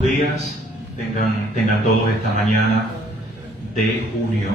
Días tengan todos esta mañana de junio,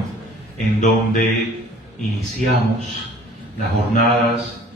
en donde iniciamos las jornadas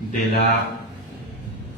de la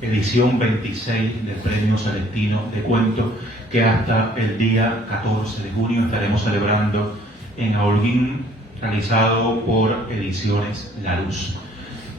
edición 26 del Premio Celestino de Cuento, que hasta el día 14 de junio estaremos celebrando en Holguín, realizado por Ediciones La Luz.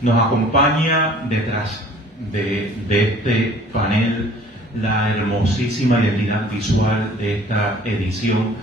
Nos acompaña detrás de este panel la hermosísima identidad visual de esta edición,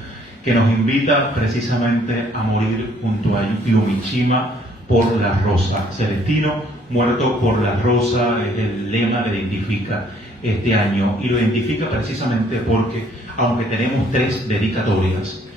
que nos invita precisamente a morir junto a Yukio Mishima por la rosa. Celestino muerto por la rosa es el lema que identifica este año, y lo identifica precisamente porque, aunque tenemos 3 dedicatorias,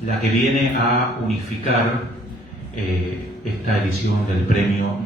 la que viene a unificar esta edición del Premio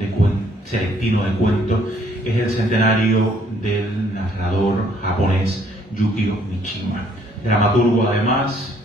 Celestino de Cuento es el centenario del narrador japonés Yukio Mishima, dramaturgo además,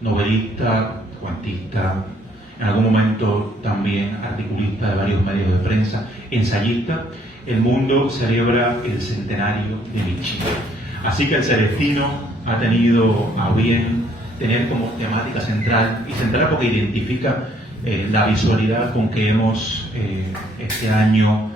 novelista, cuentista, en algún momento también articulista de varios medios de prensa, ensayista. El mundo celebra el centenario de Mishima. Así que el Celestino ha tenido a bien tener como temática central, y central porque identifica la visualidad con que hemos este año.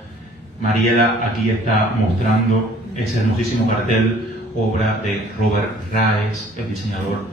Mariela aquí está mostrando ese hermosísimo cartel, obra de Robert Raes, el diseñador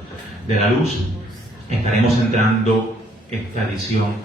de la luz. Estaremos centrando esta edición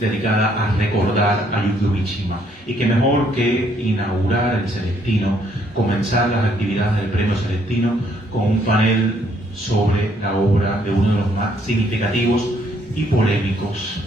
dedicada a recordar a Yukio Mishima, y que mejor que inaugurar el Celestino, comenzar las actividades del Premio Celestino con un panel sobre la obra de uno de los más significativos y polémicos,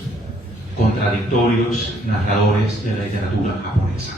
contradictorios narradores de la literatura japonesa.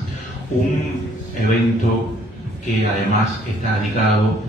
Un evento que además está dedicado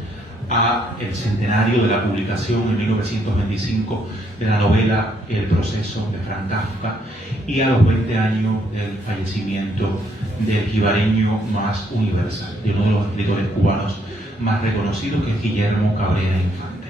a el centenario de la publicación en 1925 de la novela El proceso de Franz Kafka, y a los 20 años del fallecimiento del jibareño más universal, de uno de los escritores cubanos más reconocidos, que es Guillermo Cabrera Infante.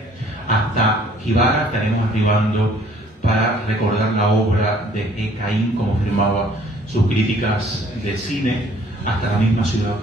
Hasta Jibara estaremos arribando para recordar la obra de E. Caín, como afirmaba sus críticas de cine, hasta la misma ciudad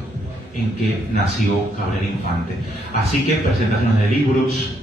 en que nació Cabrera Infante. Así que presentaciones de libros,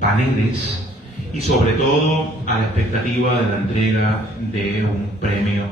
paneles, y sobre todo a la expectativa de la entrega de un premio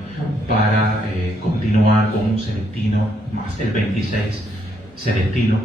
para continuar con un Celestino más, el 26 Celestino,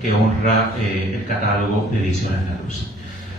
que honra el catálogo de Ediciones La Luz.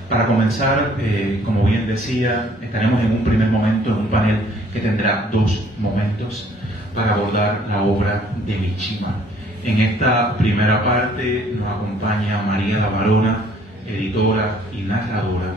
Para comenzar, como bien decía, estaremos en un primer momento en un panel que tendrá 2 momentos para abordar la obra de Mishima. En esta primera parte nos acompaña Mariela Barona, editora y narradora,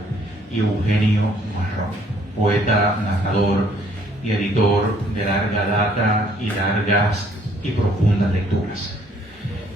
y Eugenio Marrón, poeta, narrador y editor de larga data y largas y profundas lecturas.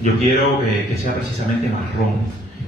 Yo quiero que sea precisamente Marrón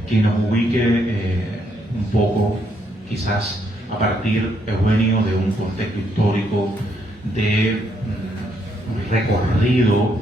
quien nos ubique un poco, quizás a partir, Eugenio, de un contexto histórico, de un recorrido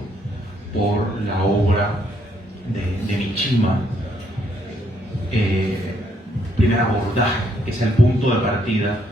por la obra de Mishima. Primer abordaje, que es el punto de partida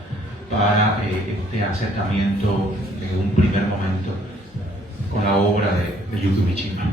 para este acercamiento de un primer momento con la obra de Yukio Mishima.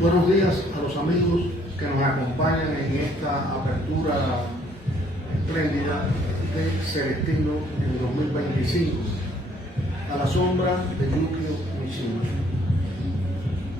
Buenos días a los amigos que nos acompañan en esta apertura espléndida de Celestino en 2025, a la sombra de Yukio Mishima.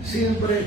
Siempre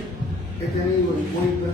he tenido en cuenta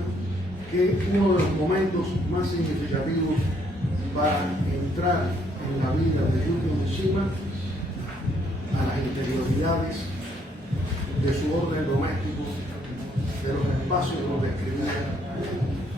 que uno de los momentos más significativos para entrar en la vida de Yukio Mishima, a las interioridades de su orden doméstico, de los espacios donde escribía,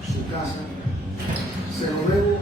su casa, se lo debo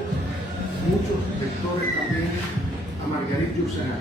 muchos lectores también a Marguerite Yourcenar.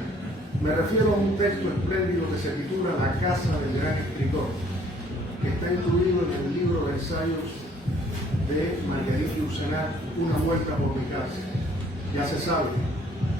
Me refiero a un texto espléndido que se titula La casa del gran escritor, que está incluido en el libro de ensayos de Marguerite Yourcenar, Una vuelta por mi cárcel. Ya se sabe,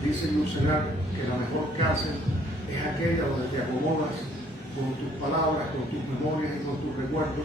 dice Yourcenar, que la mejor cárcel es aquella donde te acomodas con tus palabras, con tus memorias y con tus recuerdos.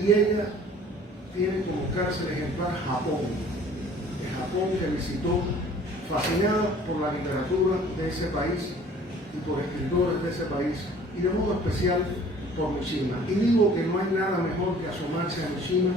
Y ella tiene como cárcel ejemplar Japón, el Japón que visitó, fascinada por la literatura de ese país y por escritores de ese país, y de modo especial por Mishima. Y digo que no hay nada mejor que asomarse a Mishima,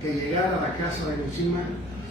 que llegar a la casa de Mishima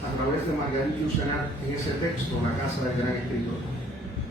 a través de Marguerite Yourcenar en ese texto, La casa del gran escritor.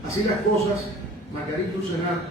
Así las cosas, Marguerite Yourcenar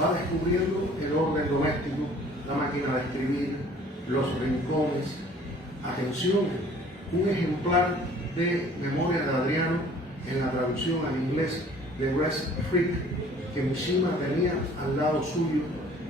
va descubriendo el orden doméstico, la máquina de escribir, los rincones. Atención, un ejemplar de Memoria de Adriano en la traducción al inglés de West Frick, que Mishima tenía al lado suyo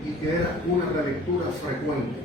y que era una relectura frecuente.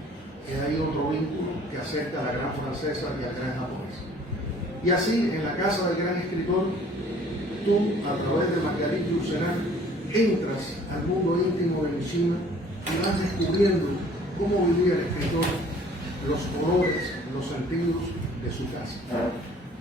Y hay otro vínculo que acerca a la gran francesa y al gran japonés. Y así, en la casa del gran escritor, tú, a través de Marguerite Yourcenar, entras al mundo íntimo de Mishima y vas descubriendo cómo vivía el escritor, los colores, los sentidos de su casa.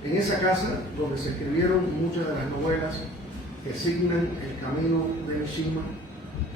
En esa casa, donde se escribieron muchas de las novelas que signan el camino de Mishima,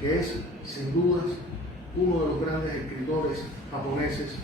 que es, sin dudas, uno de los grandes escritores japoneses,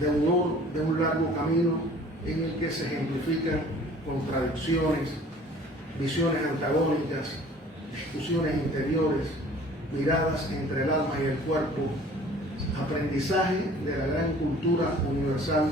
deudor de un largo camino en el que se ejemplifican contradicciones, visiones antagónicas, discusiones interiores, miradas entre el alma y el cuerpo, aprendizaje de la gran cultura universal,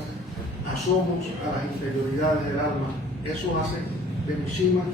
asomos a las interioridades del alma. Eso hace de Mishima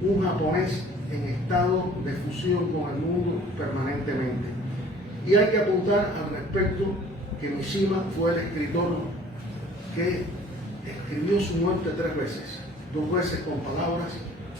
un japonés en estado de fusión con el mundo permanentemente. Y hay que apuntar al respecto que Mishima fue el escritor que escribió su muerte 3 veces, 2 veces con palabras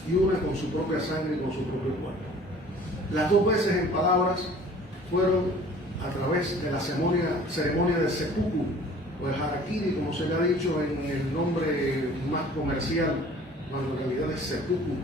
y una con su propia sangre y con su propio cuerpo. Las 2 veces en palabras fueron a través de la ceremonia del seppuku, o el harakiri, como se le ha dicho en el nombre más comercial, cuando en realidad es seppuku,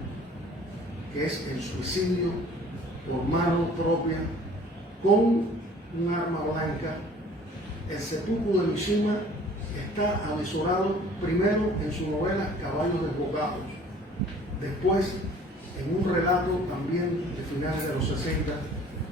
que es el suicidio por mano propia con un arma blanca. El seppuku de Mishima está avisorado primero en su novela Caballos Desbocados, después en un relato también de finales de los 60,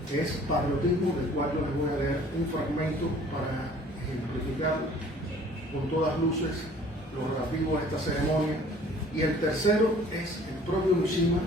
que es Patriotismo, del cual yo les voy a leer un fragmento para ejemplificar con todas luces lo relativo a esta ceremonia. Y el tercero es el propio Mishima,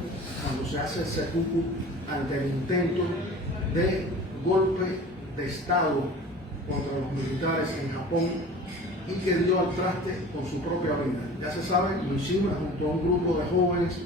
cuando se hace el seppuku ante el intento de golpe de Estado contra los militares en Japón y que dio al traste con su propia vida. Ya se sabe, Mishima, junto a un grupo de jóvenes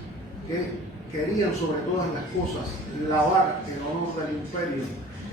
que querían sobre todas las cosas lavar el honor del imperio,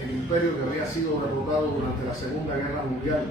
el imperio que había sido derrotado durante la Segunda Guerra Mundial,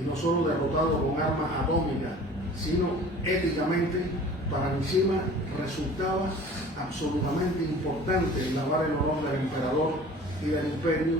y no solo derrotado con armas atómicas, sino éticamente. Para Mishima resultaba absolutamente importante lavar el honor del emperador y del imperio,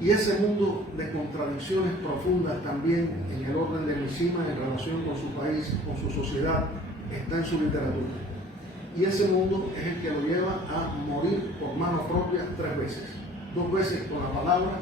y ese mundo de contradicciones profundas también en el orden de Mishima en relación con su país, con su sociedad, está en su literatura. Y ese mundo es el que lo lleva a morir por mano propia 3 veces. 2 veces con la palabra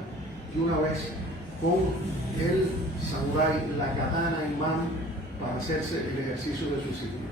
y 1 vez con el samurái, la katana en mano, para hacerse el ejercicio de suicidio.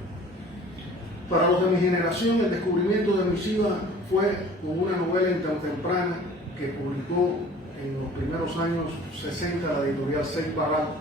Para los de mi generación, el descubrimiento de Mishima fue con una novela temprana que publicó en los primeros años 60 la editorial Seis Barral,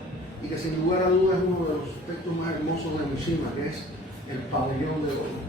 y que sin lugar a dudas es uno de los textos más hermosos de Mishima, que es El Pabellón de Oro.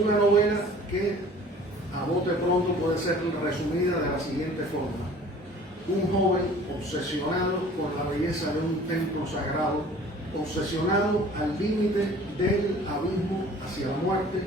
Una novela que a bote pronto puede ser resumida de la siguiente forma: un joven obsesionado con la belleza de un templo sagrado, obsesionado al límite del abismo hacia la muerte,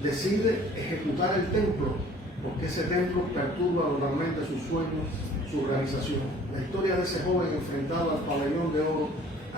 decide ejecutar el templo, porque ese templo perturba totalmente sus sueños, su realización. La historia de ese joven enfrentado al pabellón de oro,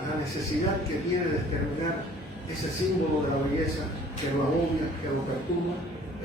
a la necesidad que tiene de exterminar ese símbolo de la belleza que lo agobia, que lo perturba,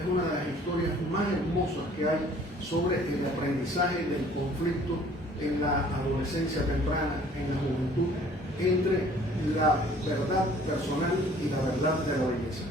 es una de las historias más hermosas que hay sobre el aprendizaje del conflicto en la adolescencia temprana, en la juventud, entre la verdad personal y la verdad de la belleza.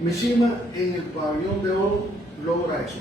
Mishima en El Pabellón de Oro logra eso,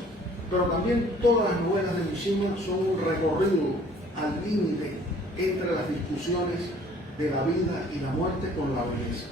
pero también todas las novelas de Mishima son un recorrido al límite entre las discusiones de la vida y la muerte con la belleza.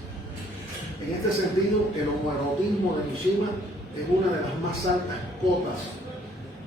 En este sentido, el homoerotismo de Mishima es una de las más altas cotas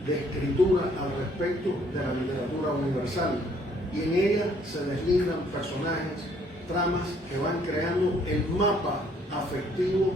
de escritura al respecto de la literatura universal, y en ella se deslindan personajes, tramas que van creando el mapa afectivo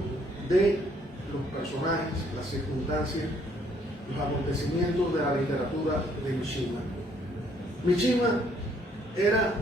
de los personajes, las circunstancias, los acontecimientos de la literatura de Mishima. Mishima era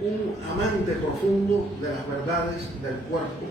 un amante profundo de las verdades del cuerpo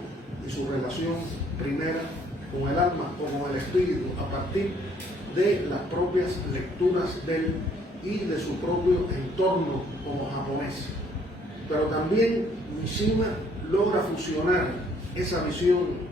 y su relación primera con el alma o con el espíritu a partir de las propias lecturas de él y de su propio entorno como japonés. Pero también Mishima logra fusionar esa visión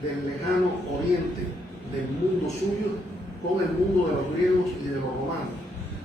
del lejano oriente, del mundo suyo, con el mundo de los griegos y de los romanos.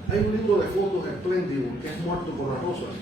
Hay un libro de fotos espléndido que es Muerto por las Rosas,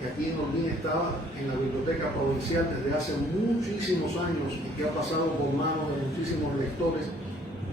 que aquí en Holguín estaba en la biblioteca provincial desde hace muchísimos años y que ha pasado por manos de muchísimos lectores.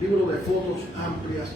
Libro de fotos amplias,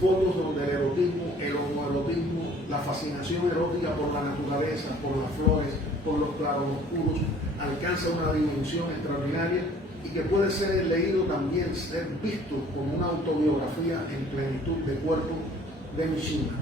fotos donde el erotismo, el homoerotismo, la fascinación erótica por la naturaleza, por las flores, por los claroscuros, alcanza una dimensión extraordinaria y que puede ser leído también, ser visto como una autobiografía en plenitud de cuerpo de Mishima.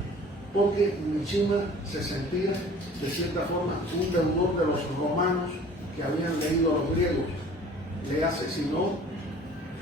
Porque Mishima se sentía, de cierta forma, un deudor de los romanos que habían leído a los griegos. Le asesinó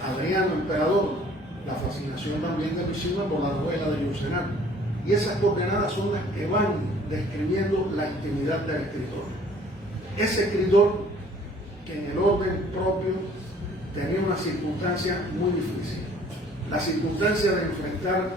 Adriano, emperador, la fascinación también de Mishima por la novela de Yourcenar. Y esas coordenadas son las que van describiendo la intimidad del escritor. Ese escritor que en el orden propio tenía una circunstancia muy difícil. La circunstancia de enfrentar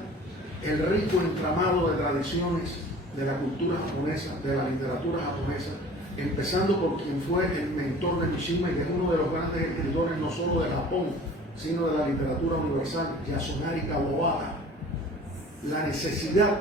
el rico entramado de tradiciones de la cultura japonesa, de la literatura japonesa, empezando por quien fue el mentor de Mishima y que es uno de los grandes escritores no solo de Japón, sino de la literatura universal, Yasunari Kawabata. La necesidad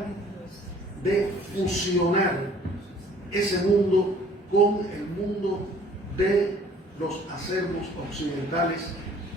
de fusionar ese mundo con el mundo de los acervos occidentales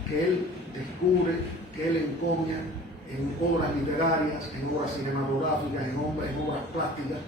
que él descubre, que él encomia en obras literarias, en obras cinematográficas, en obras plásticas.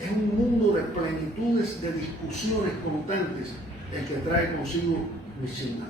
Es un mundo de plenitudes, de discusiones constantes el que trae consigo Mishima.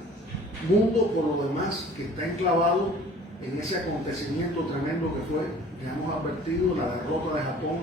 Mundo, por lo demás, que está enclavado en ese acontecimiento tremendo que fue, ya hemos advertido, la derrota de Japón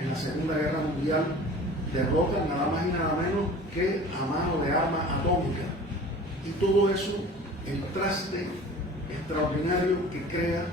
en la Segunda Guerra Mundial, derrota nada más y nada menos que a mano de arma atómica. Y todo eso, el traste extraordinario que crea,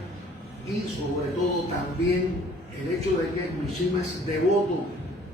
y sobre todo también el hecho de que Mishima es devoto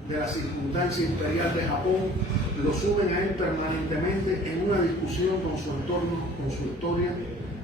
de la circunstancia imperial de Japón, lo sumen a él permanentemente en una discusión con su entorno, con su historia,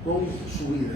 con su vida.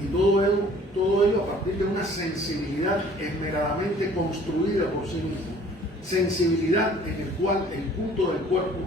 Y todo ello a partir de una sensibilidad esmeradamente construida por sí mismo. Sensibilidad en el cual el culto del cuerpo,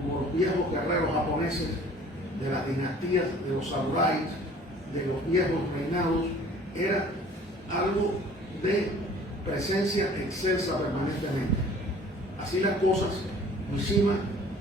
como los viejos guerreros japoneses de las dinastías de los samuráis, de los viejos reinados, era algo de presencia excelsa permanentemente. Así las cosas, Mishima,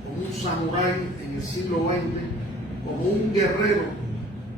como un samurái en el siglo XX, como un guerrero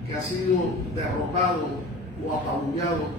que ha sido derrotado o apabullado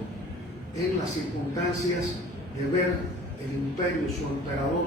en las circunstancias de ver el imperio y su emperador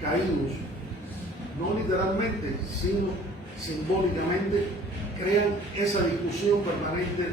caídos, no literalmente, sino simbólicamente, crean esa discusión permanente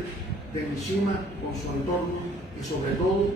de Mishima con su entorno y sobre todo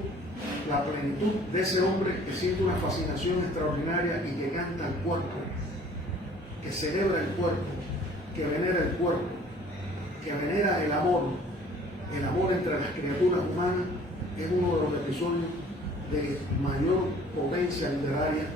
la plenitud de ese hombre que siente una fascinación extraordinaria y que canta el cuerpo, que celebra el cuerpo, que venera el cuerpo, que venera el amor entre las criaturas humanas. Es uno de los episodios de mayor potencia literaria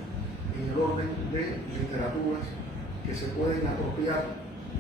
en el orden de literaturas que se pueden apropiar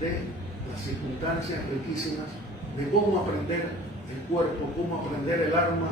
de las circunstancias riquísimas de cómo aprender el cuerpo, cómo aprender el alma,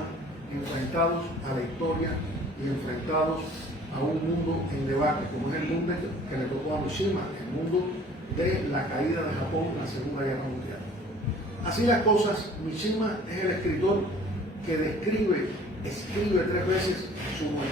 enfrentados a la historia y enfrentados a un mundo en debate, como es el mundo que le tocó a Mishima, el mundo de la caída de Japón en la Segunda Guerra Mundial. Así las cosas, Mishima es el escritor que escribe 3 veces su muerte.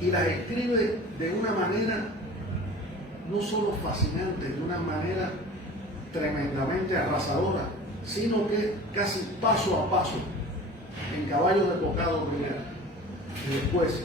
Y las escribe de una manera no solo fascinante, de una manera tremendamente arrasadora, sino que casi paso a paso, en Caballos de Tocado primero, y después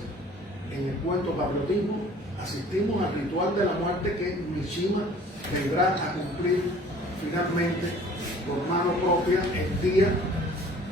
en el cuento Patriotismo, asistimos al ritual de la muerte que Mishima vendrá a cumplir finalmente por mano propia el día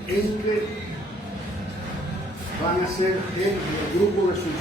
en que van a ser el grupo de sus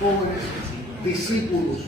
jóvenes discípulos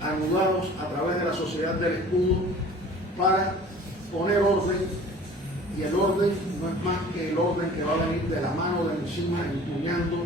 anudados a través de la Sociedad del Escudo para poner orden y el orden no es más que el orden que va a venir de la mano de Mishima empuñando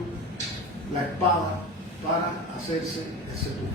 la espada para hacerse el seppuku.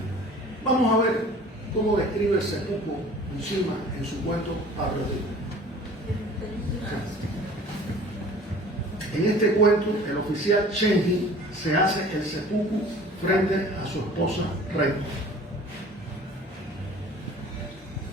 Vamos a ver cómo describe el seppuku Mishima en su cuento patriótico. En este cuento, el oficial Shenji se hace el seppuku frente a su esposa Reiko.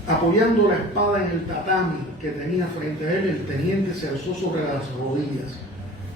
Apoyando la espada en el tatami que tenía frente a él, el teniente se alzó sobre las rodillas,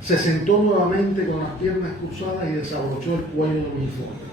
se sentó nuevamente con las piernas cruzadas y desabrochó el cuello del uniforme.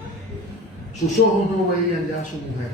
Sus ojos no veían ya a su mujer.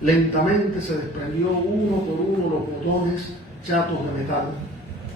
Lentamente se desprendió uno por uno los botones chatos de metal.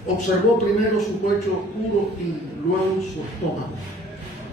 Observó primero su pecho oscuro y luego su estómago.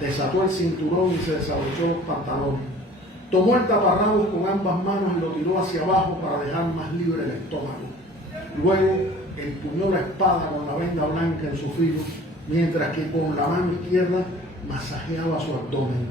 Desató el cinturón y se desabrochó los pantalones. Tomó el taparrabos con ambas manos y lo tiró hacia abajo para dejar más libre el estómago. Luego empuñó la espada con la venda blanca en su filo, mientras que con la mano izquierda masajeaba su abdomen.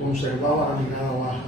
Conservaba la mirada baja.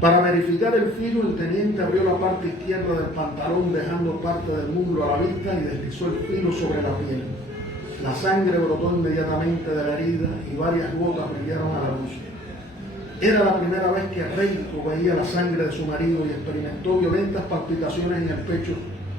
Para verificar el filo, el teniente abrió la parte izquierda del pantalón, dejando parte del muslo a la vista, y deslizó el filo sobre la piel. La sangre brotó inmediatamente de la herida y varias gotas brillaron a la luz. Era la primera vez que Reiko veía la sangre de su marido y experimentó violentas palpitaciones en el pecho.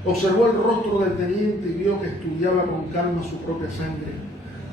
Observó el rostro del teniente y vio que estudiaba con calma su propia sangre.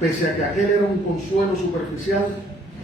Pese a que aquel era un consuelo superficial,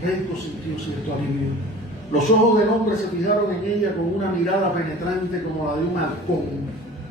Reiko sintió cierto alivio. Los ojos del hombre se fijaron en ella con una mirada penetrante como la de un halcón.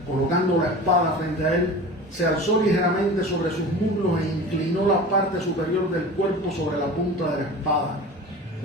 Colocando la espada frente a él, se alzó ligeramente sobre sus muslos e inclinó la parte superior del cuerpo sobre la punta de la espada.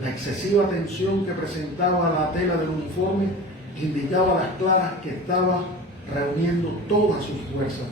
La excesiva tensión que presentaba la tela del uniforme indicaba a las claras que estaba reuniendo todas sus fuerzas.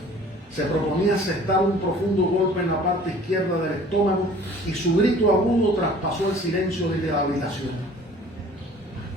Se proponía asestar un profundo golpe en la parte izquierda del estómago y su grito agudo traspasó el silencio de la habitación.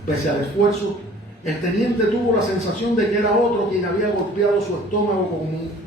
Pese al esfuerzo, el teniente tuvo la sensación de que era otro quien había golpeado su estómago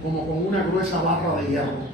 como con una gruesa barra de hierro.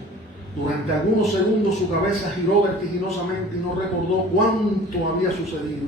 Durante algunos segundos su cabeza giró vertiginosamente y no recordó cuánto había sucedido.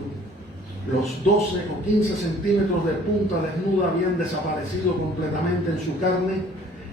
Los 12 o 15 centímetros de punta desnuda habían desaparecido completamente en su carne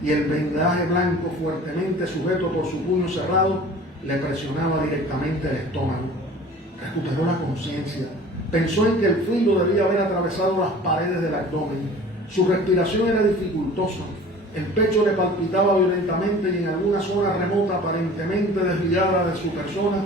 y el vendaje blanco, fuertemente sujeto por su puño cerrado, le presionaba directamente el estómago. Recuperó la conciencia. Pensó en que el filo debía haber atravesado las paredes del abdomen. Su respiración era dificultosa. El pecho le palpitaba violentamente y en alguna zona remota, aparentemente desviada de su persona,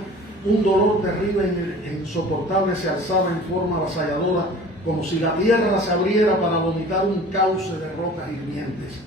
un dolor terrible e insoportable se alzaba en forma avasalladora, como si la tierra se abriera para vomitar un cauce de rocas hirvientes.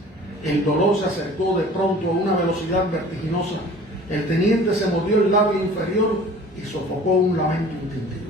El dolor se acercó de pronto a una velocidad vertiginosa. El teniente se mordió el labio inferior y sofocó un lamento instintivo.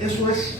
Eso es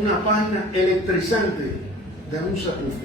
una página electrizante de un seppuku.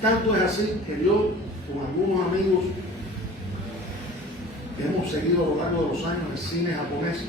Tanto es así que yo, con algunos amigos que hemos seguido a lo largo de los años el cine japonés,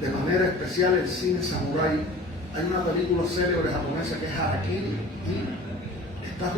de manera especial el cine samurái, hay una película célebre japonesa que es Harakiri, y estás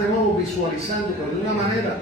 de nuevo visualizando, pero de una manera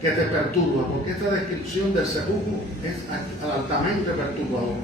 que te perturba, porque esta descripción del seppuku es altamente perturbadora.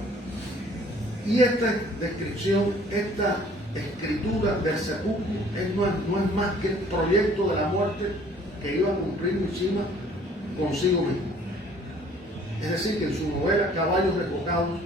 Y esta descripción, esta escritura del seppuku no es más que el proyecto de la muerte que iba a cumplir Mishima consigo mismo. Es decir, que en su novela Caballos Desbocados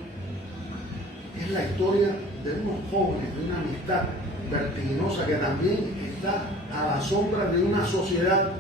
es la historia de unos jóvenes, de una amistad vertiginosa que también está a la sombra de una sociedad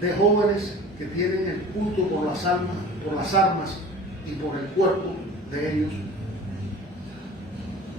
de jóvenes que tienen el culto por las armas y por el cuerpo de ellos.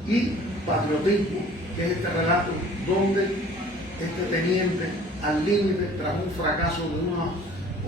Y patriotismo, que es este relato donde este teniente, al límite, tras un fracaso de una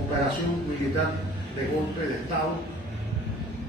operación militar de golpe de Estado,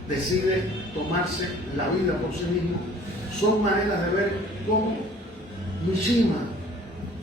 decide tomarse la vida por sí mismo. Son maneras de ver cómo Mishima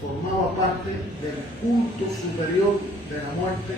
formaba parte del culto superior de la muerte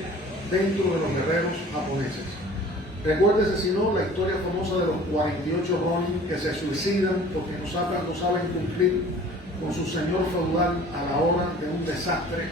dentro de los guerreros japoneses. Recuérdese, si no, la historia famosa de los 48 Ronin que se suicidan porque no saben cumplir con su señor feudal a la hora de un desastre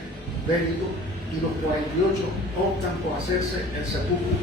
bélico, y los 48 optan por hacerse el seppuku.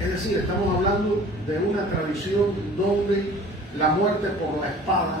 Es decir, estamos hablando de una tradición donde la muerte por la espada,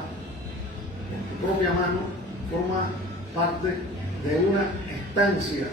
en tu propia mano, forma parte de una estancia,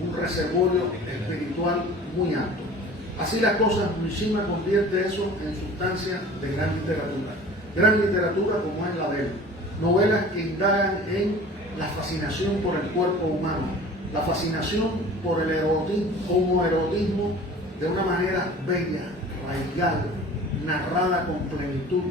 un reservorio espiritual muy alto. Así las cosas, Mishima convierte eso en sustancia de gran literatura. Gran literatura como es la de él. Novelas que indagan en la fascinación por el cuerpo humano, la fascinación por el homoerotismo de una manera bella, radical, narrada con plenitud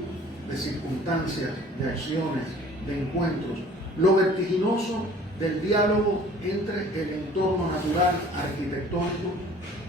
de circunstancias, de acciones, de encuentros. Lo vertiginoso del diálogo entre el entorno natural, arquitectónico,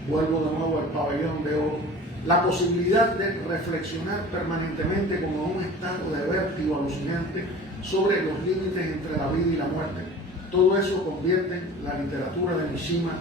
vuelvo de nuevo al pabellón de oro, la posibilidad de reflexionar permanentemente como un estado de vértigo alucinante sobre los límites entre la vida y la muerte. Todo eso convierte la literatura de Mishima,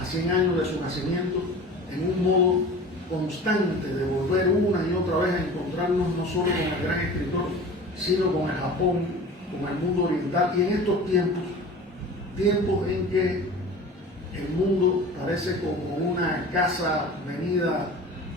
a 100 años de su nacimiento, en un modo constante de volver una y otra vez a encontrarnos no solo con el gran escritor, sino con el Japón, con el mundo oriental, y en estos tiempos en que el mundo parece como una casa venida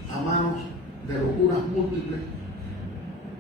a manos de locuras múltiples,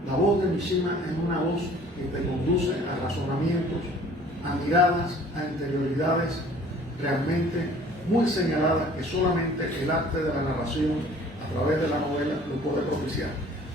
la voz de Mishima es una voz que te conduce a razonamientos, a miradas, a interioridades realmente muy señaladas que solamente el arte de la narración a través de la novela lo puede propiciar.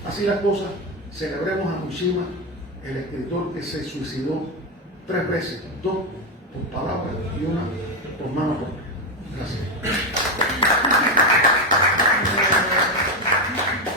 Así las cosas, celebremos a Mishima, el escritor que se suicidó 3 veces, 2 por palabra y 1 por mano propia. Gracias.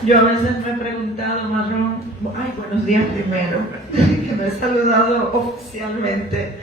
Yo a veces me he preguntado, Marrón, buenos días primero, que me he saludado oficialmente.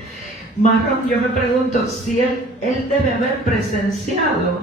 Marrón, yo me pregunto si él debe haber presenciado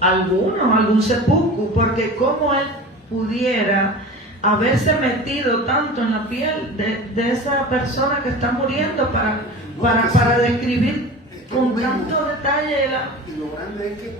algún seppuku, porque cómo él pudiera haberse metido tanto en la piel de esa persona que está muriendo para describir con tanto detalle y lo grande es que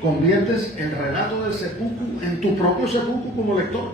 conviertes el relato del seppuku en tu propio seppuku como lector.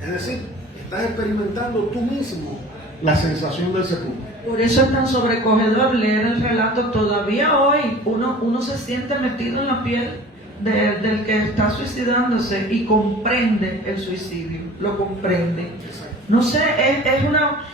Es decir, estás experimentando tú mismo la sensación del seppuku. Por eso es tan sobrecogedor leer el relato. Todavía hoy uno se siente metido en la piel del que está suicidándose y comprende el suicidio, lo comprende. No sé, es una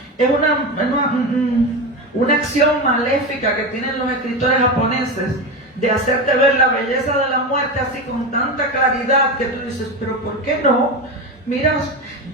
acción maléfica que tienen los escritores japoneses de hacerte ver la belleza de la muerte así con tanta claridad que tú dices, pero ¿por qué no? Mira,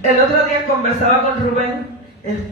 el otro día conversaba con Rubén,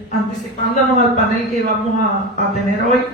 anticipándonos al panel que íbamos a tener hoy,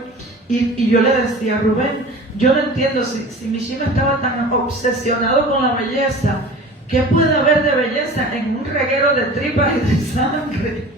y yo le decía, Rubén, yo no entiendo si Mishima estaba tan obsesionado con la belleza, ¿qué puede haber de belleza en un reguero de tripas y de sangre?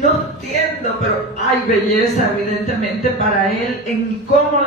No entiendo, pero hay belleza evidentemente para él en cómo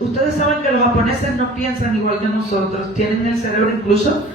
Ustedes saben que los japoneses no piensan igual que nosotros, tienen el cerebro incluso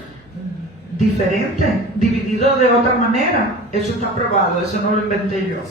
diferente, dividido de otra manera. Eso está probado, eso no lo inventé yo.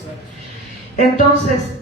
Entonces,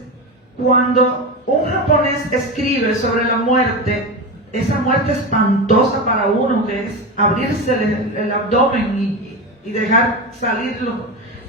cuando un japonés escribe sobre la muerte, esa muerte espantosa para uno, que es abrirse el abdomen y dejar salir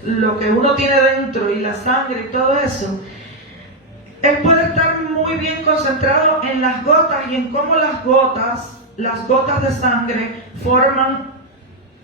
lo que uno tiene dentro y la sangre y todo eso, él puede estar muy bien concentrado en las gotas y en cómo las gotas de sangre forman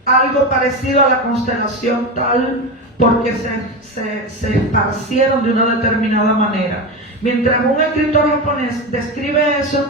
algo parecido a la constelación tal porque se esparcieron de una determinada manera. Mientras un escritor japonés describe eso,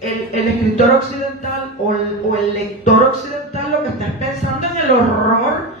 el escritor occidental o el lector occidental lo que está pensando en el horror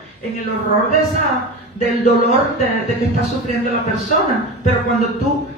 del dolor de que está sufriendo la persona. Pero cuando tú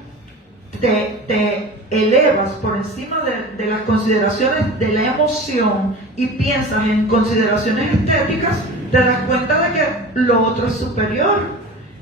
te elevas por encima de las consideraciones de la emoción y piensas en consideraciones estéticas, te das cuenta de que lo otro es superior,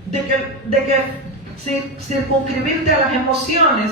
de que circunscribirte a las emociones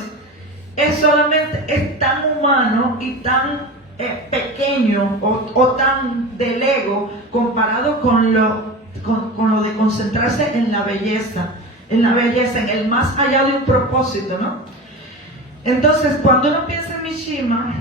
es tan humano y tan pequeño o tan del ego comparado con lo de concentrarse en la belleza, en el más allá de un propósito, ¿no? Entonces, cuando uno piensa en Mishima,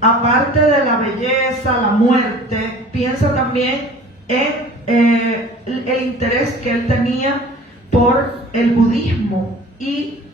aparte de la belleza, la muerte, piensa también en el interés que él tenía por el budismo y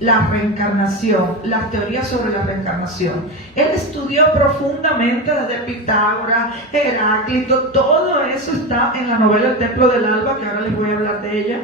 la reencarnación, las teorías sobre la reencarnación. Él estudió profundamente desde Pitágoras, Heráclito, todo eso está en la novela El Templo del Alba, que ahora les voy a hablar de ella.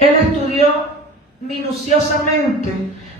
Él estudió minuciosamente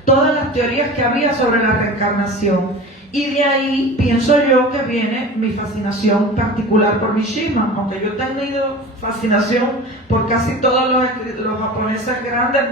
todas las teorías que había sobre la reencarnación. Y de ahí pienso yo que viene mi fascinación particular por Mishima, aunque yo he tenido fascinación por casi todos los japoneses grandes.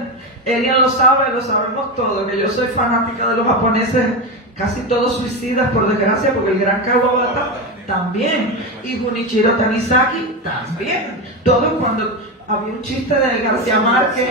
Elian lo sabe, lo sabemos todos, que yo soy fanática de los japoneses, casi todos suicidas por desgracia, porque el gran Kawabata también, y Junichiro Tanizaki también. Todos, cuando había un chiste de García Márquez,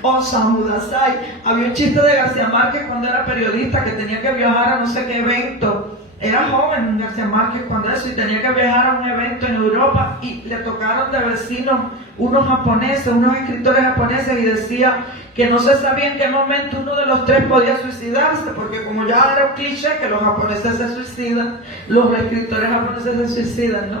Osamu Dazai, había un chiste de García Márquez cuando era periodista, que tenía que viajar a no sé qué evento. Era joven García Márquez cuando eso, y tenía que viajar a un evento en Europa, y le tocaron de vecinos unos japoneses, unos escritores japoneses, y decía que no se sabía en qué momento uno de los tres podía suicidarse, porque como ya era un cliché que los japoneses se suicidan, los escritores japoneses se suicidan, ¿no?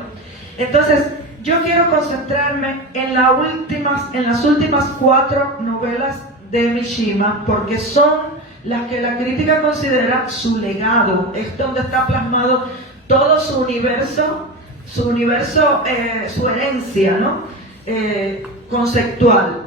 Entonces, yo quiero concentrarme en las últimas 4 novelas de Mishima, porque son las que la crítica considera su legado. Es donde está plasmado todo su universo, su herencia, ¿no? Conceptual.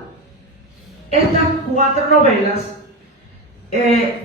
Estas 4 novelas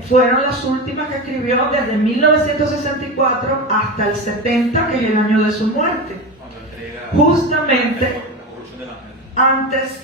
fueron las últimas que escribió desde 1964 hasta el 70, que es el año de su muerte. Justamente antes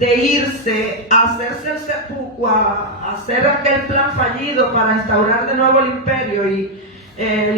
de irse a hacerse el seppuku, a hacer aquel plan fallido para instaurar de nuevo el imperio y al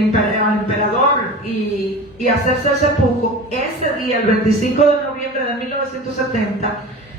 emperador y hacerse el seppuku, ese día, el 25 de noviembre de 1970,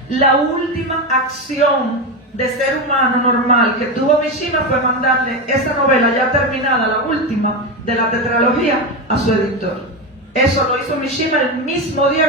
la última acción de ser humano normal que tuvo Mishima fue mandarle esa novela ya terminada, la última de la tetralogía, a su editor. Eso lo hizo Mishima el mismo día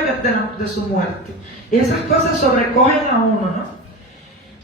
de su muerte. Y esas cosas sobrecogen a uno, ¿no?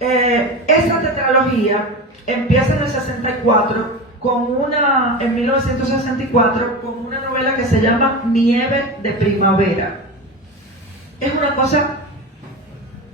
Esta tetralogía empieza en el 64 en 1964 con una novela que se llama Nieve de Primavera. Es una cosa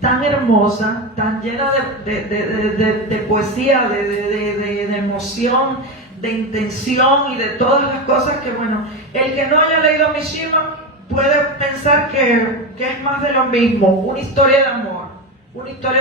tan hermosa, tan llena de poesía, de emoción, de intención y de todas las cosas que, bueno, el que no haya leído Mishima puede pensar que es más de lo mismo, una historia de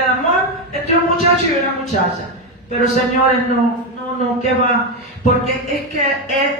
amor entre un muchacho y una muchacha. Pero señores, no, ¿qué va? Porque es que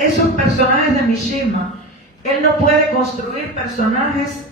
esos personajes de Mishima, él no puede construir personajes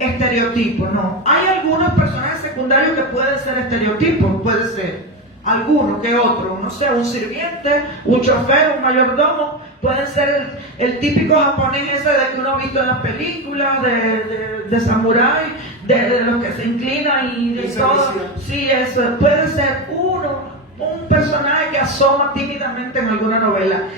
estereotipos, no. Hay algunos personajes secundarios que pueden ser estereotipos, puede ser alguno que otro, no sé, un sirviente, un chofer, un mayordomo, pueden ser el típico japonés ese de que uno ha visto en las películas de samurái, de los que se inclinan y de todo. Sí, eso puede ser un personaje que asoma tímidamente en alguna novela,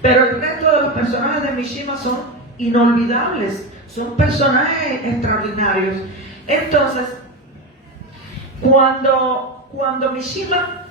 pero el resto de los personajes de Mishima son inolvidables, son personajes extraordinarios. Entonces, cuando Mishima,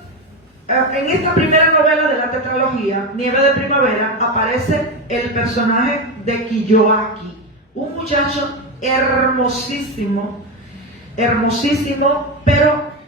en esta primera novela de la tetralogía, Nieve de Primavera, aparece el personaje de Kiyoaki, un muchacho hermosísimo, pero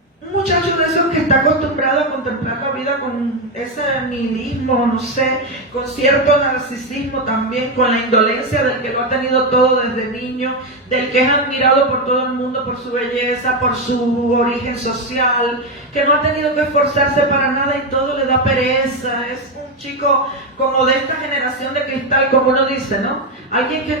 un muchacho de esos que está acostumbrado a contemplar la vida con ese nihilismo, no sé, con cierto narcisismo también, con la indolencia del que lo ha tenido todo desde niño, del que es admirado por todo el mundo por su belleza, por su origen social, que no ha tenido que esforzarse para nada y todo le da pereza. Es un chico como de esta generación de cristal, como uno dice, ¿no? Alguien que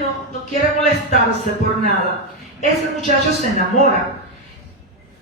no quiere molestarse por nada. Ese muchacho se enamora.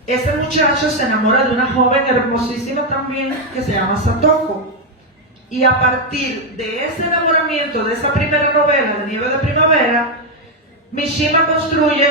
Ese muchacho se enamora de una joven hermosísima también que se llama Satoko. Y a partir de ese enamoramiento, de esa primera novela de Nieve de Primavera, Mishima construye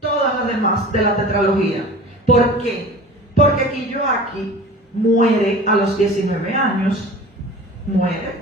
todas las demás de la tetralogía. ¿Por qué? Porque Kiyoaki muere a los 19 años. Muere.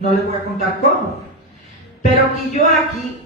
No les voy a contar cómo. Pero Kiyoaki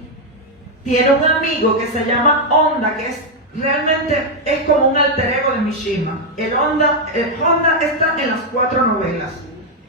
tiene un amigo que se llama Honda, que realmente es como un alter ego de Mishima. El Honda está en las 4 novelas.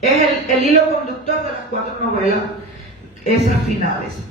Es el hilo conductor de las 4 novelas, esas finales.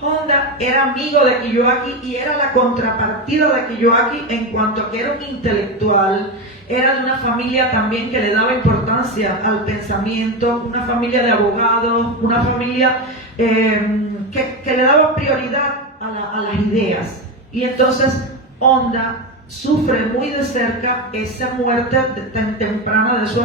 Honda era amigo de Kiyoaki y era la contrapartida de Kiyoaki en cuanto a que era un intelectual, era de una familia también que le daba importancia al pensamiento, una familia de abogados, una familia que le daba prioridad a las ideas. Y entonces Honda sufre muy de cerca esa muerte tan temprana de su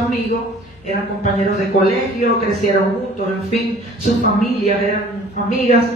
amigo. Eran compañeros de colegio, crecieron juntos, en fin, sus familias eran amigas.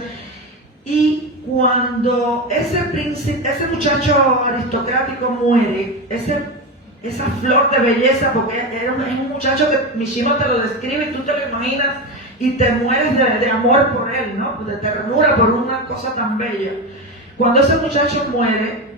Y cuando ese muchacho aristocrático muere, esa flor de belleza, porque es un muchacho que Mishima te lo describe y tú te lo imaginas y te mueres de amor por él, ¿no? De ternura por una cosa tan bella. Cuando ese muchacho muere,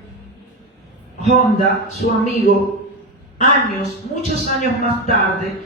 Honda, su amigo, muchos años más tarde,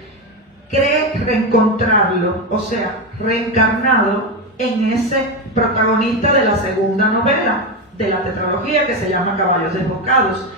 cree reencontrarlo, o sea, reencarnado en ese protagonista de la segunda novela de la tetralogía que se llama Caballos Desbocados,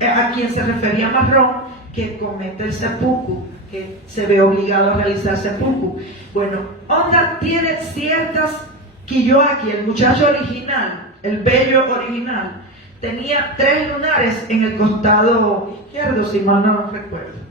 a quien se refería Marrón, que comete el seppuku, que se ve obligado a realizar seppuku. Bueno, Honda tiene ciertas Kiyoaki, el muchacho original, el bello original, tenía 3 lunares en el costado izquierdo, si mal no recuerdo.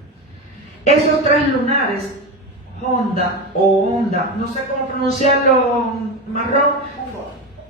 Esos 3 lunares, Honda, no sé cómo pronunciarlo, Marrón,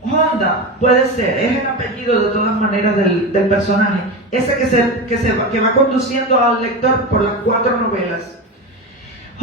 Honda, puede ser, es el apellido de todas maneras del personaje, ese que va conduciendo al lector por las 4 novelas.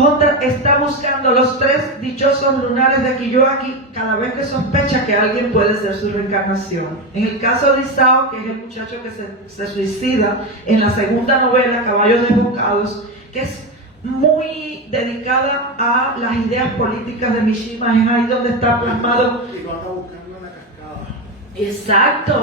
Honda está buscando los 3 dichosos lunares de Kiyoaki cada vez que sospecha que alguien puede ser su reencarnación. En el caso de Isao, que es el muchacho que se suicida en la segunda novela, Caballos Desbocados, que es muy dedicada a las ideas políticas de Mishima, es ahí donde está plasmado. Y lo anda buscando en la cascada.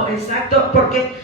Exacto, porque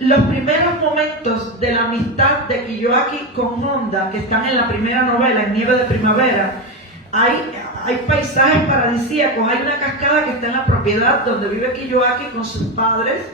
los primeros momentos de la amistad de Kiyoaki con Honda, que están en la primera novela, en Nieve de Primavera, hay paisajes paradisíacos, hay una cascada que está en la propiedad donde vive Kiyoaki con sus padres,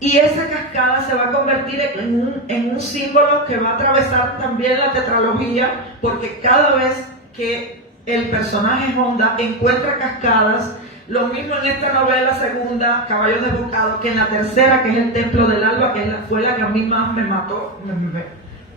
y esa cascada se va a convertir en un símbolo que va a atravesar también la tetralogía, porque cada vez que el personaje Honda encuentra cascadas, lo mismo en esta novela segunda, Caballos Desbocados, que en la tercera, que es el Templo del Alba, que fue la que a mí más me mató.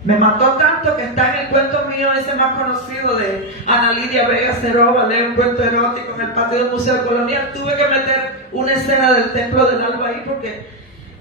Me mató tanto que está en el cuento mío ese más conocido de Ana Lidia Vega Cerova, lee un cuento erótico en el patio del Museo Colonial. Tuve que meter una escena del Templo del Alba ahí porque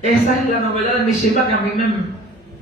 esa es la novela de Mishima que a mí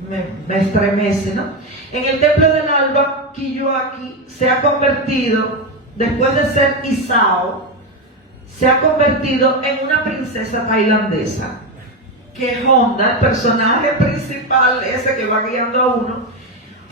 me estremece, ¿no? En el Templo del Alba, Kiyoaki se ha convertido, después de ser Isao, se ha convertido en una princesa tailandesa, que Honda, el personaje principal, ese que va guiando a uno,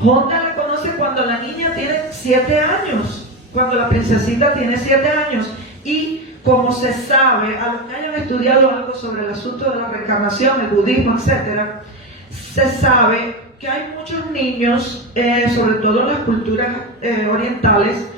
Honda la conoce cuando la niña tiene 7 años, cuando la princesita tiene 7 años, y como se sabe, a los que hayan estudiado algo sobre el asunto de la reencarnación, el budismo, etc., se sabe que hay muchos niños, sobre todo en las culturas orientales,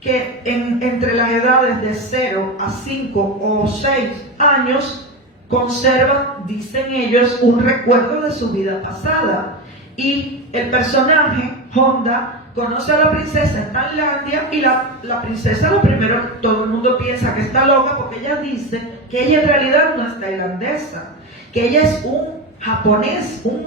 que entre las edades de 0 a 5 o 6 años conservan, dicen ellos, un recuerdo de su vida pasada. Y el personaje, Honda, conoce a la princesa en Tailandia y la princesa, lo primero, todo el mundo piensa que está loca porque ella dice que ella en realidad no es tailandesa, que ella es un japonés, un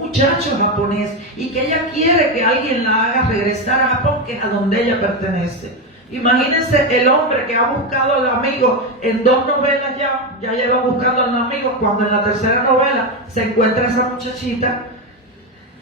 muchacho japonés, y que ella quiere que alguien la haga regresar a Japón, que es a donde ella pertenece. Imagínense el hombre que ha buscado al amigo en 2 novelas ya lleva buscando al amigo, cuando en la tercera novela se encuentra esa muchachita,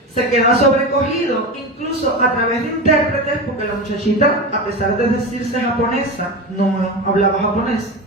se queda sobrecogido, incluso a través de intérpretes, porque la muchachita, a pesar de decirse japonesa, no hablaba japonés.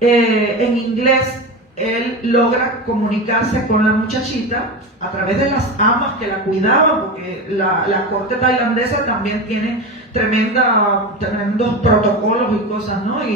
En inglés, él logra comunicarse con la muchachita a través de las amas que la cuidaban, porque la corte tailandesa también tiene tremendos protocolos y cosas, ¿no?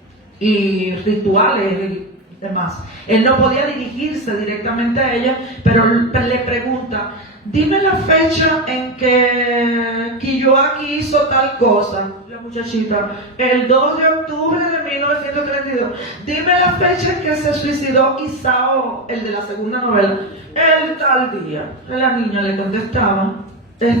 Y rituales y demás. Él no podía dirigirse directamente a ella, pero le pregunta: dime la fecha en que Kiyoaki hizo tal cosa. La muchachita: el 2 de octubre de 1932. Dime la fecha en que se suicidó Isao, el de la segunda novela. El tal día. La niña le contestaba. Es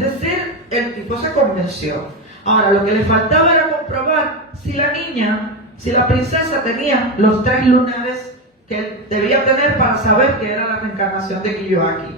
decir, el tipo se convenció. Ahora, lo que le faltaba era comprobar si la princesa tenía los 3 lunares que debía tener para saber que era la reencarnación de Kiyoaki.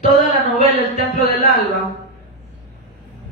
Toda la novela El Templo del Alba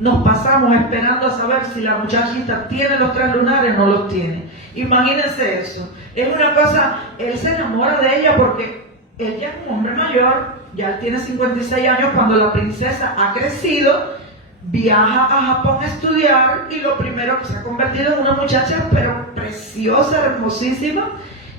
nos pasamos esperando a saber si la muchachita tiene los 3 lunares o no los tiene. Imagínense eso. Es una cosa, él se enamora de ella porque él ya es un hombre mayor, ya él tiene 56 años cuando la princesa ha crecido, viaja a Japón a estudiar y lo primero que se ha convertido en una muchacha pero preciosa, hermosísima,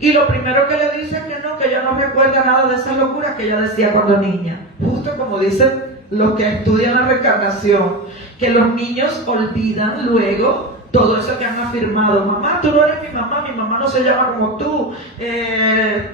y lo primero que le dice es que ella no recuerda nada de esas locuras que ella decía cuando niña, justo como dicen los que estudian la reencarnación, que los niños olvidan luego todo eso que han afirmado. Mamá, tú no eres mi mamá no se llama como tú.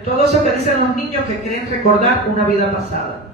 Todo eso que dicen los niños que creen recordar una vida pasada.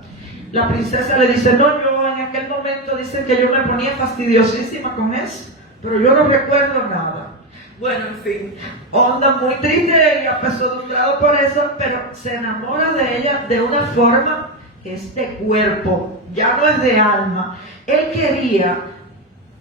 La princesa le dice, no, yo en aquel momento dicen que yo me ponía fastidiosísima con eso, pero yo no recuerdo nada. Bueno, en fin, Honda muy triste y apesadumbrado por eso, pero se enamora de ella de una forma que es de cuerpo, ya no es de alma. Él quería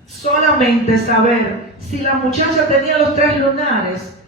solamente saber si la muchacha tenía los 3 lunares,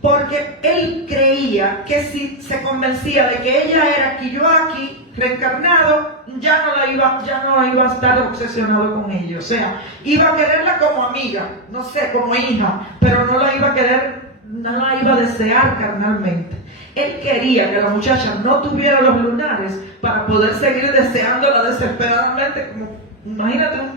porque él creía que si se convencía de que ella era Kiyoaki reencarnado, ya no iba a estar obsesionado con ella. O sea, iba a quererla como amiga, no sé, como hija, pero no la iba a querer, no la iba a desear carnalmente. Él quería que la muchacha no tuviera los lunares para poder seguir deseándola desesperadamente, como imagínate un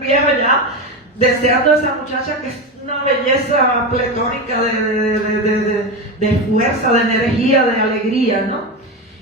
viejo ya deseando a esa muchacha que es una belleza pletórica de fuerza, de energía, de alegría, ¿no?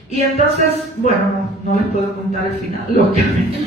Y entonces, bueno, no les puedo contar el final, lógicamente.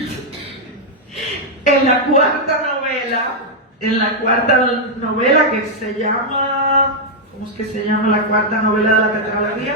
En la cuarta novela que se llama, ¿cómo es que se llama la cuarta novela de la tetralogía?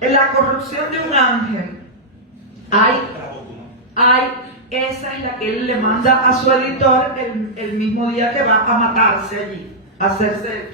En la corrupción de un ángel. Esa es la que él le manda a su editor el mismo día que va a matarse allí, a hacerse.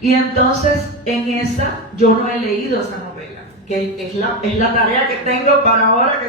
Y entonces en esa yo no he leído esa novela, que es la tarea que tengo para ahora que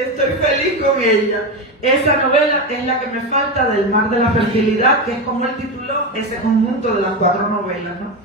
estoy feliz con ella. Esa novela es la que me falta del Mar de la Fertilidad, que es como él tituló ese conjunto de las 4 novelas, ¿no?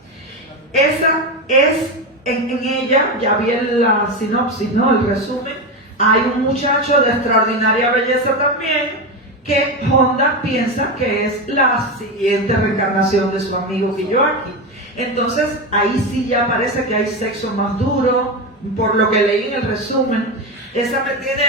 Esa es, en ella, ya vi la sinopsis, ¿no? El resumen. Hay un muchacho de extraordinaria belleza también, que Honda piensa que es la siguiente reencarnación de su amigo Kiyoaki. Entonces, ahí sí ya parece que hay sexo más duro, por lo que leí en el resumen. Esa me tiene,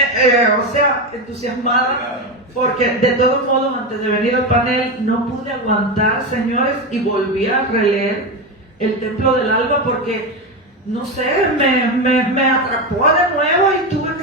entusiasmada, porque de todos modos, antes de venir al panel, no pude aguantar, señores, y volví a releer El Templo del Alba, porque, no sé, me atrapó de nuevo y tuve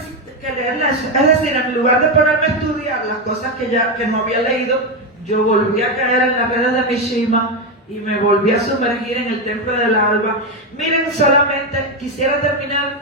que leerla. Es decir, en lugar de ponerme a estudiar las cosas que no había leído, yo volví a caer en las redes de Mishima y me volví a sumergir en El Templo del Alba. Miren, solamente quisiera terminar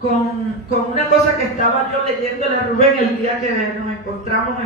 con una cosa que estaba yo leyéndole a Rubén el día que nos encontramos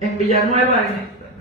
en Villanueva.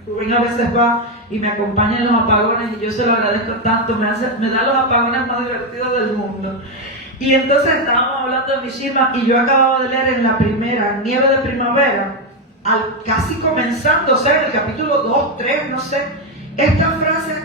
Rubén a veces va y me acompaña en los apagones y yo se lo agradezco tanto, me da los apagones más divertidos del mundo. Y entonces estábamos hablando de Mishima y yo acababa de leer en la primera, Nieve de Primavera, casi comenzando, o sea, en el capítulo 2, 3, no sé, esta frase,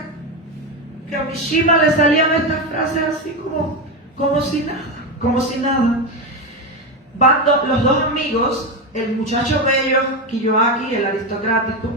que a Mishima le salían estas frases así como si nada. Van los 2 amigos, el muchacho bello, Kiyoaki, el aristocrático,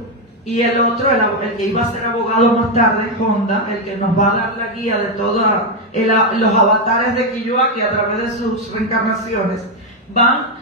y el otro, el que iba a ser abogado más tarde, Honda, el que nos va a dar la guía de todos los avatares de Kiyoaki a través de sus reencarnaciones. Van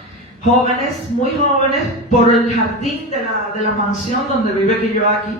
jóvenes, muy jóvenes, por el jardín de la mansión donde vive Kiyoaki.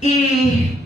Y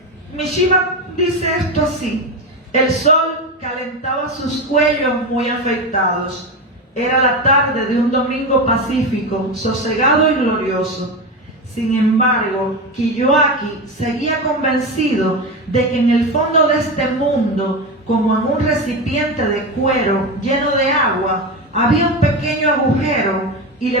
Mishima dice esto así: el sol calentaba sus cuellos muy afeitados. Era la tarde de un domingo pacífico, sosegado y glorioso. Sin embargo, Kiyoaki seguía convencido de que en el fondo de este mundo, como en un recipiente de cuero lleno de agua, había un pequeño agujero y le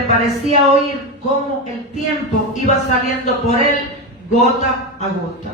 parecía oír cómo el tiempo iba saliendo por él gota a gota.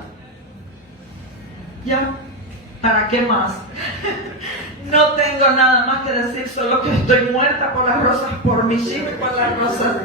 ¿Ya? ¿Para qué más? No tengo nada más que decir, solo que estoy muerta por las rosas, por Mishima y por las rosas.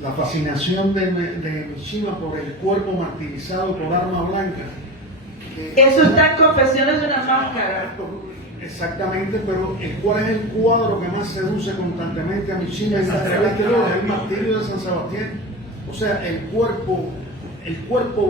La fascinación de Mishima por el cuerpo martirizado por arma blanca. Eso está en Confesiones de una Máscara. Exactamente, pero ¿cuál es el cuadro que más seduce constantemente a Mishima en la través de Lora? El martirio de San Sebastián. O sea, el cuerpo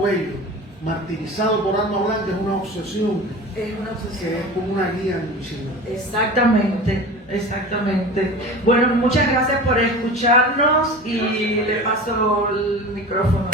bello, martirizado por alma blanca, es una obsesión. Es una obsesión. Que es como una guía en Mishima. Exactamente, exactamente. Bueno, muchas gracias por escucharnos y le paso el micrófono.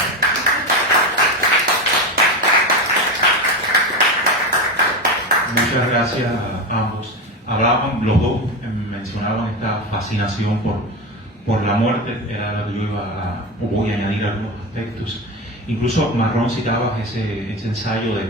Muchas gracias a ambos. Hablaban, los dos mencionaban esta fascinación por la muerte, era lo que yo voy a añadir algunos aspectos. Incluso Marrón citaba ese ensayo de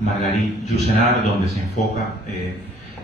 Marguerite Yourcenar, donde se enfoca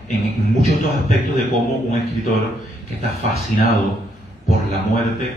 en muchos otros aspectos de cómo un escritor que está fascinado por la muerte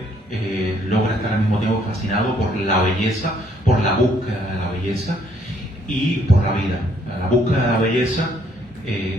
logra estar al mismo tiempo fascinado por la belleza, por la búsqueda de la belleza y por la vida. La búsqueda de la belleza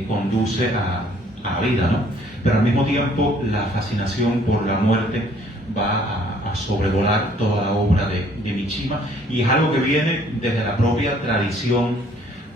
conduce a la vida, ¿no? Pero al mismo tiempo la fascinación por la muerte va a sobrevolar toda la obra de Mishima, y es algo que viene desde la propia tradición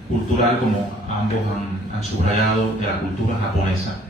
cultural, como ambos han subrayado, de la cultura japonesa.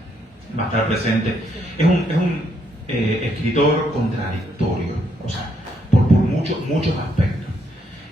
Va a estar presente. Es un escritor contradictorio, o sea, por muchos aspectos.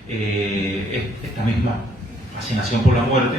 Esta misma fascinación por la muerte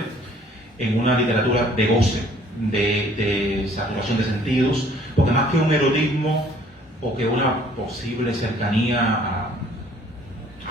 en una literatura de goce, de saturación de sentidos, porque más que un erotismo o que una posible cercanía a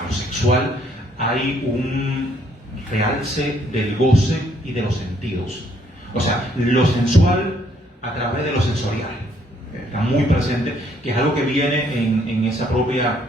lo sexual, hay un realce del goce y de los sentidos. O sea, lo sensual a través de lo sensorial. Está muy presente, que es algo que viene en esa propia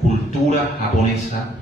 cultura japonesa,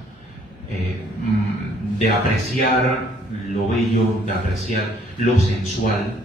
de apreciar lo bello, de apreciar lo sensual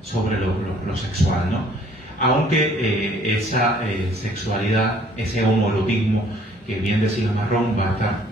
sobre lo sexual, ¿no? Aunque esa sexualidad, ese homoerotismo que bien decía Marrón, va a estar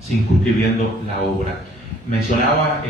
circunscribiendo la obra. Mencionaba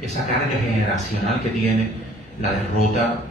esa carga generacional que tiene la derrota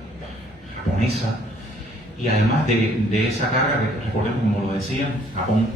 japonesa, y además de esa carga, recordemos, como lo decía, Japón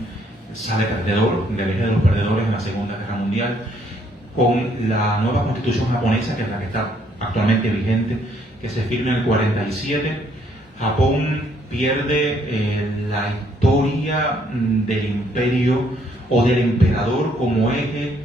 sale perdedor, del eje de los perdedores en la Segunda Guerra Mundial, con la nueva constitución japonesa, que es la que está actualmente vigente, que se firma en el 47. Japón pierde la historia del imperio o del emperador como eje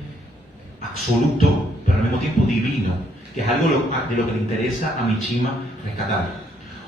absoluto, pero al mismo tiempo divino, que es algo de lo que le interesa a Mishima rescatar.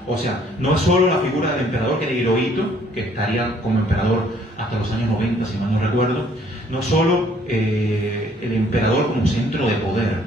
O sea, no es solo la figura del emperador, que era Hirohito, que estaría como emperador hasta los años 90, si mal no recuerdo, no solo el emperador como centro de poder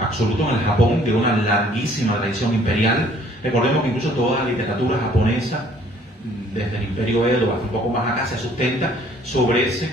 absoluto en el Japón, de una larguísima tradición imperial. Recordemos que incluso toda la literatura japonesa, desde el Imperio Edo hasta un poco más acá, se sustenta sobre ese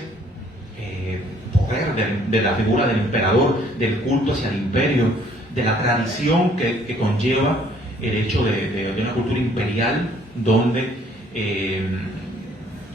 poder de la figura del emperador, del culto hacia el imperio, de la tradición que conlleva el hecho de una cultura imperial donde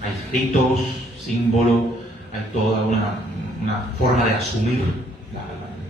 hay ritos, símbolos, hay toda una forma de asumir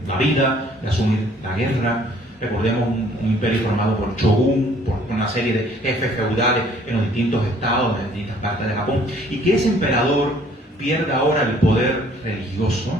la vida, de asumir la guerra. Recordemos un imperio formado por shogun, por una serie de jefes feudales en los distintos estados, en distintas partes de Japón, y que ese emperador pierda ahora el poder religioso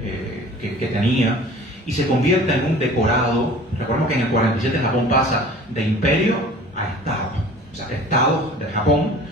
que tenía y se convierta en un decorado. Recordemos que en el 47 Japón pasa de imperio a estado, o sea, estado de Japón,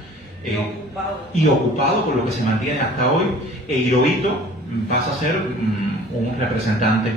y ocupado por lo que se mantiene hasta hoy, e Hirohito pasa a ser un representante,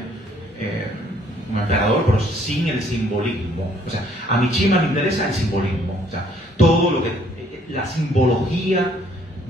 un emperador, pero sin el simbolismo. O sea, a Mishima le interesa el simbolismo, o sea, todo lo que la simbología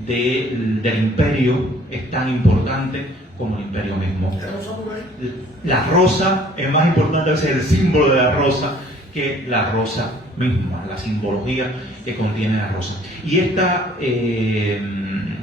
del imperio es tan importante como el imperio mismo. La rosa es más importante, es el símbolo de la rosa, que la rosa misma, la simbología que contiene la rosa. Y esta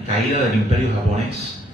caída del imperio japonés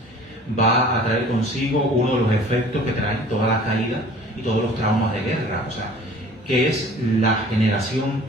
va a traer consigo uno de los efectos que trae toda la caída y todos los traumas de guerra, o sea, que es la generación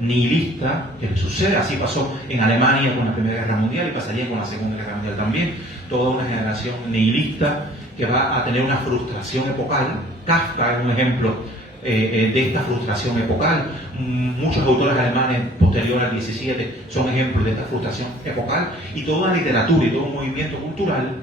nihilista que sucede. Así pasó en Alemania con la Primera Guerra Mundial y pasaría con la Segunda Guerra Mundial también. Toda una generación nihilista que va a tener una frustración epocal. Kafka es un ejemplo de esta frustración epocal. Muchos autores alemanes posteriores al 17 son ejemplos de esta frustración epocal, y toda la literatura y todo un movimiento cultural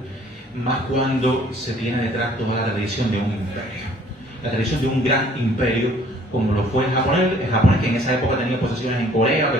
más cuando se tiene detrás toda la tradición de un imperio, la tradición de un gran imperio como lo fue el japonés que en esa época tenía posesiones en Corea,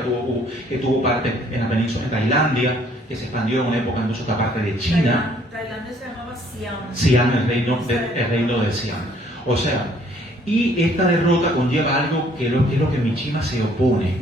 que tuvo parte en la península, en Tailandia, que se expandió en una época incluso otra parte de China. Tailandia se llamaba Siam. Siam, el reino de Siam. O sea, y esta derrota conlleva algo que es lo que Mishima se opone,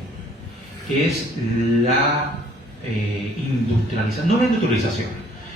que es la industrialización, no la industrialización,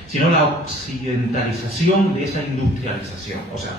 sino la occidentalización de esa industrialización. O sea,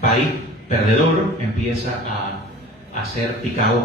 país perdedor empieza a ser picado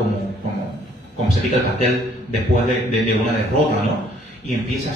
como se pica el pastel después de una derrota, ¿no? Y empieza a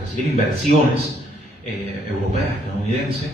recibir inversiones europeas, estadounidenses,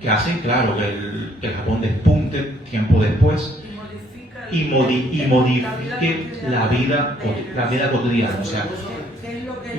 que hacen, claro, que el Japón despunte tiempo después y modifique la vida cotidiana. O sea,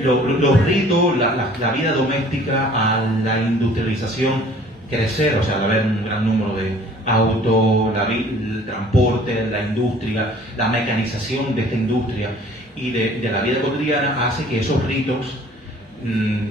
los ritos, la vida doméstica, a la industrialización crecer, o sea, al haber un gran número de autos, el transporte, la industria, la mecanización de esta industria y de la vida cotidiana hace que esos ritos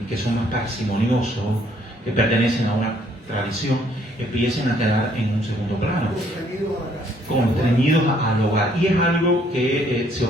que son más parsimoniosos, que pertenecen a una tradición, empiecen a quedar en un segundo plano, constreñidos al hogar. Y es algo que se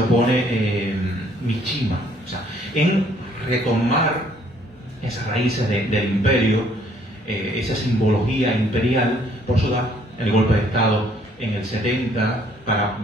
opone Mishima, o sea, en retomar esas raíces del imperio, esa simbología imperial. Por eso da el golpe de Estado en el 70 para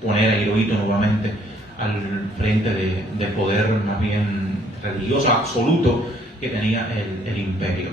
poner a Hirohito nuevamente al frente del poder más bien religioso absoluto que tenía el imperio.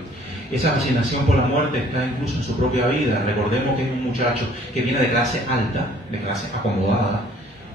Esa fascinación por la muerte está incluso en su propia vida. Recordemos que es un muchacho que viene de clase alta, de clase acomodada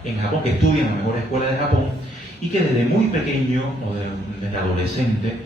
en Japón, que estudia en la mejor escuela de Japón y que desde muy pequeño o desde adolescente,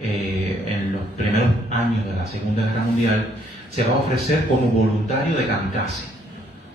en los primeros años de la Segunda Guerra Mundial, se va a ofrecer como voluntario de kamikaze.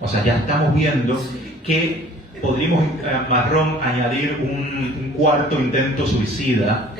O sea, ya estamos viendo que podríamos, Marrón, añadir un cuarto intento suicida.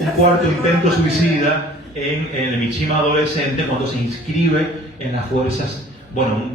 Un cuarto intento suicida en el Mishima adolescente cuando se inscribe en las fuerzas, bueno,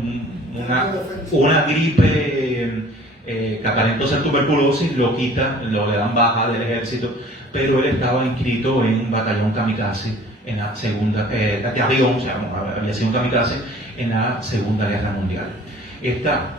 una gripe cacarentosa, tuberculosis, lo quitan, le dan baja del ejército, pero él estaba inscrito en un batallón kamikaze en la segunda, avión, o sea, había sido un kamikaze en la Segunda Guerra Mundial. Esta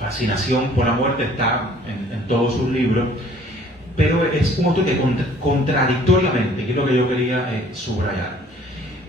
fascinación por la muerte está en todos sus libros, pero es un autor que contradictoriamente, que es lo que yo quería subrayar,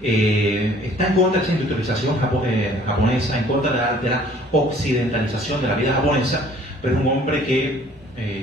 está en contra de esa industrialización japonesa, en contra de la occidentalización de la vida japonesa, pero es un hombre que,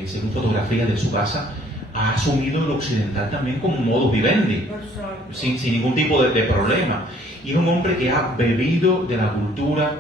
según fotografías de su casa, ha asumido lo occidental también como un modus vivendi, sin ningún tipo de problema. Y es un hombre que ha bebido de la cultura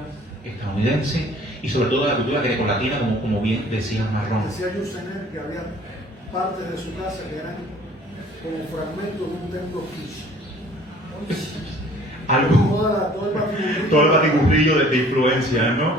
estadounidense y sobre todo de la cultura grecolatina, como bien decía Marrón. Decía Yusener que había partes de su casa que eran como fragmentos de un templo egipcio. Todo el batiburrillo de influencias, ¿no?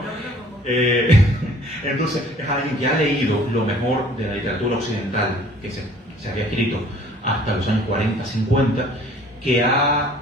Entonces, es alguien que ha leído lo mejor de la literatura occidental que se había escrito hasta los años 40, 50, que ha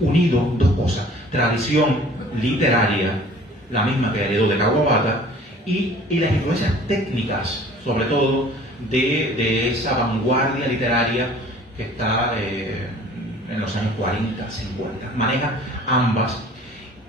unido dos cosas: tradición literaria, la misma que heredó de Kawabata, y las influencias técnicas, sobre todo de esa vanguardia literaria que está en los años 40, 50. Maneja ambas.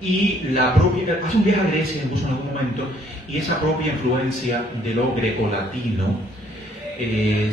Y hace un viaje a Grecia incluso en algún momento, y esa propia influencia de lo grecolatino.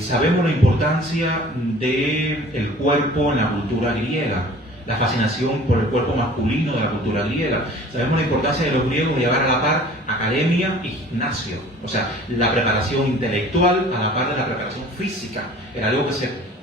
Sabemos la importancia del cuerpo en la cultura griega, la fascinación por el cuerpo masculino de la cultura griega. Sabemos la importancia de los griegos de llevar a la par academia y gimnasio, o sea, la preparación intelectual a la par de la preparación física. Era algo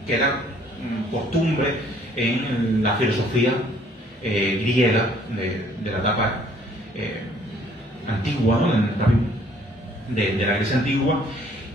que era costumbre en la filosofía griega de la etapa antigua, ¿no? de la Grecia antigua,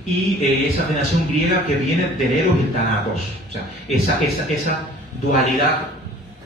y esa fascinación griega que viene del Eros y el Thanatos, o sea, esa dualidad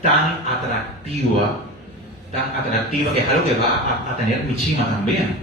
tan atractiva, que es algo que va a tener Mishima también.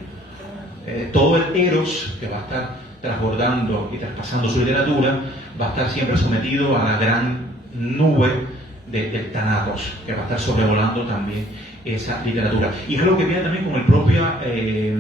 Todo el Eros que va a estar transbordando y traspasando su literatura va a estar siempre sometido a la gran nube del Thanatos, que va a estar sobrevolando también esa literatura. Y es algo que viene también con el propio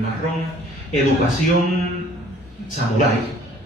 Marrón, educación samurái,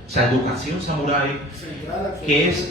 esa educación samurái Central, que es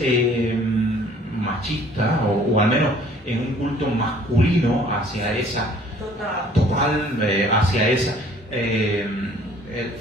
machista o al menos en un culto masculino hacia esa total, hacia esa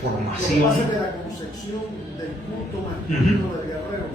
formación. Lo que pasa es que la concepción del culto masculino del guerrero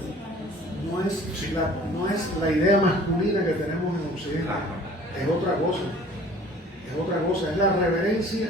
no es la idea masculina que tenemos en Occidente, es otra cosa, es la reverencia.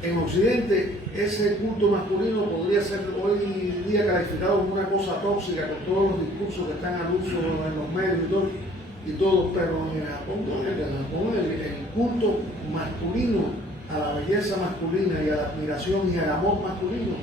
En Occidente, ese culto masculino podría ser hoy día calificado como una cosa tóxica, con todos los discursos que están al uso en los medios y todo, pero en Japón el culto masculino a la belleza masculina y a la admiración y al amor masculino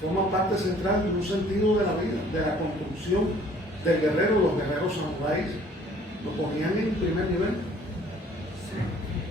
forma parte central en un sentido de la vida, de la construcción del guerrero. Los guerreros samuráis lo ponían en primer nivel.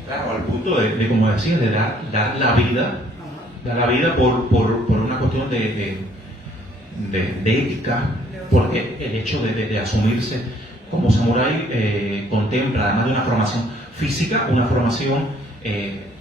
Claro, al punto de como decía, de dar la vida, dar la vida por una cuestión de ética, porque el hecho de asumirse como samurái contempla, además de una formación física, una formación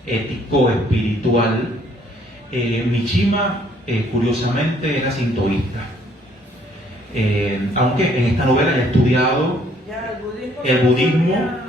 ético-espiritual. Mishima, curiosamente, era sintoísta, aunque en esta novela he estudiado el budismo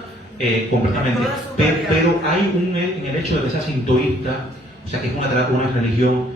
completamente, pero hay en el hecho de que sea sintoísta, o sea que es una religión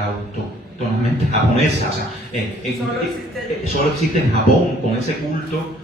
autónomamente japonesa, o sea, solo existe en Japón, con ese culto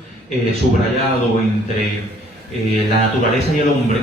subrayado entre la naturaleza y el hombre,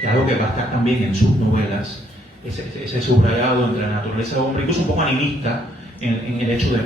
que es algo que va a estar también en sus novelas, ese subrayado entre la naturaleza y el hombre, incluso un poco animista en el hecho de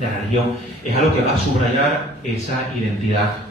la religión, es algo que va a subrayar esa identidad,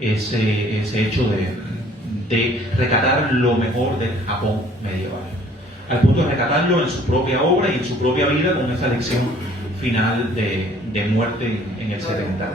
ese hecho de recatar lo mejor del Japón medieval, al punto de recatarlo en su propia obra y en su propia vida, con esa lección final de muerte en el 70.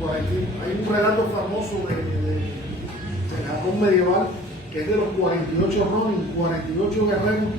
Hay un relato famoso del Japón medieval que es de los 48 Ronin, 48 guerreros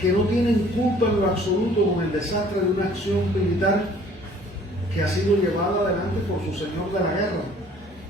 que no tienen culpa en lo absoluto con el desastre de una acción militar que ha sido llevada adelante por su señor de la guerra,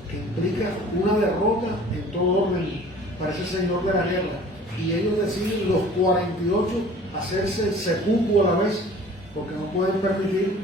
que implica una derrota en todo orden para ese señor de la guerra. Y ellos deciden, los 48, hacerse el seppuku a la vez, porque no pueden permitir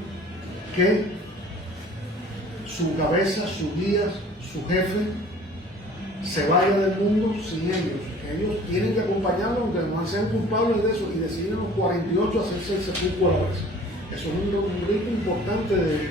que su cabeza, su guía, su jefe, se vaya del mundo sin ellos. Ellos tienen que acompañarlo, aunque no sean culpables de eso, y deciden los 48 hacerse el seppuku a la vez. Eso es un rito importante de...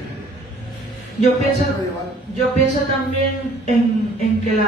Yo pienso también en que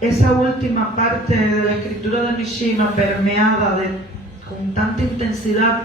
esa última parte de la escritura de Mishima, permeada con tanta intensidad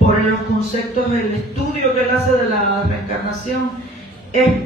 por los conceptos, el estudio que él hace de la reencarnación, es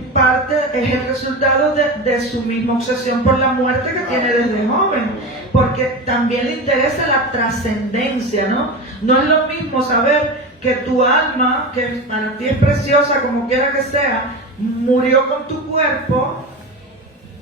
el resultado de su misma obsesión por la muerte que tiene desde joven, porque también le interesa la trascendencia, ¿no? No es lo mismo saber que tu alma, que para ti es preciosa como quiera que sea, murió con tu cuerpo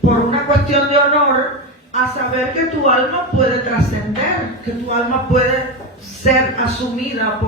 por una cuestión de honor, a saber que tu alma puede trascender, que tu alma puede ser asumida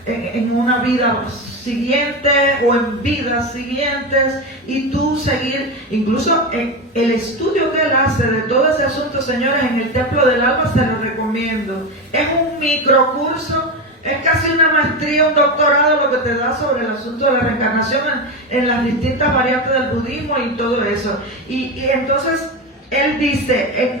en una vida siguiente o en vidas siguientes, y tú seguir, incluso el estudio que él hace de todo ese asunto, señores, en el Templo del Alma, se lo recomiendo. Es un microcurso, es casi una maestría, un doctorado lo que te da sobre el asunto de la reencarnación en las distintas variantes del budismo y todo eso. Y entonces él dice,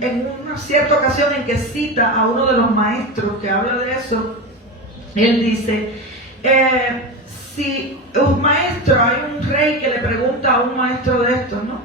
en una cierta ocasión en que cita a uno de los maestros que habla de eso, él dice, si un maestro, hay un rey que le pregunta a un maestro de estos, ¿no?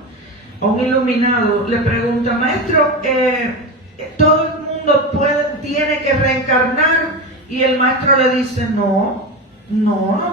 A un iluminado, le pregunta, maestro, todo el mundo tiene que reencarnar, y el maestro le dice, no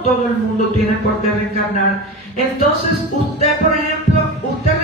todo el mundo tiene por qué reencarnar. Entonces usted, por ejemplo, usted va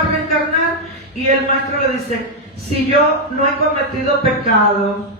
a reencarnar, y el maestro le dice, si yo no he cometido pecado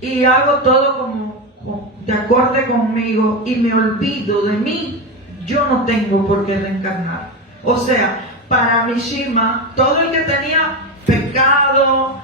y hago todo como de acorde conmigo y me olvido de mí, yo no tengo por qué reencarnar. O sea, para Mishima, todo el que tenía pecado,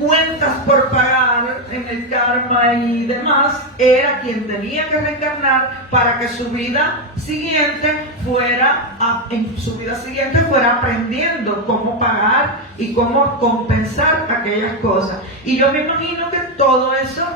cuentas por pagar en el karma y demás, era quien tenía que reencarnar para que su vida siguiente fuera aprendiendo cómo pagar superar y cómo compensar aquellas cosas. Y yo me imagino que todo eso,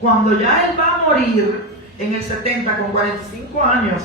cuando ya él va a morir en el 70 con 45 años,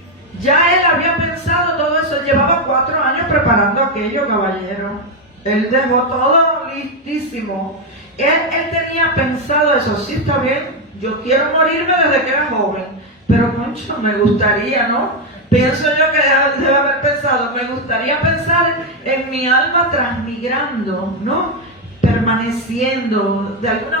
ya él había pensado todo eso. Él llevaba 4 años preparando aquello, caballero. Él dejó todo listísimo. Él tenía pensado eso. Sí, está bien, yo quiero morirme desde que era joven, pero mucho me gustaría, ¿no? Pienso yo que debe haber pensado, me gustaría pensar en mi alma transmigrando, ¿no? Permaneciendo. De alguna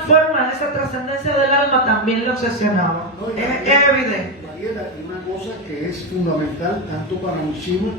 forma esa trascendencia del alma también lo obsesionaba. No, y Es evidente. Mariela, y una cosa que es fundamental tanto para Mishima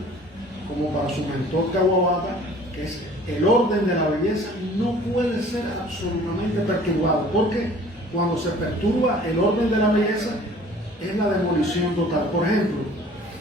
como para su mentor Kawabata, que es el orden de la belleza no puede ser absolutamente perturbado, porque cuando se perturba el orden de la belleza es la demolición total. Por ejemplo,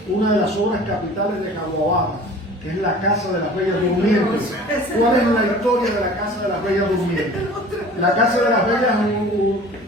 una de las obras capitales de Kawabata, que es la Casa de las Bellas Durmientes. ¿Cuál es la historia de la Casa de las Bellas Durmientes? La Casa de las Bellas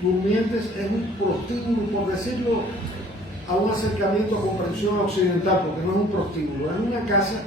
Durmientes es un prostíbulo, por decirlo, a un acercamiento a comprensión occidental, porque no es un prostíbulo, es una casa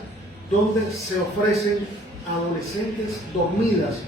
donde se ofrecen adolescentes dormidas,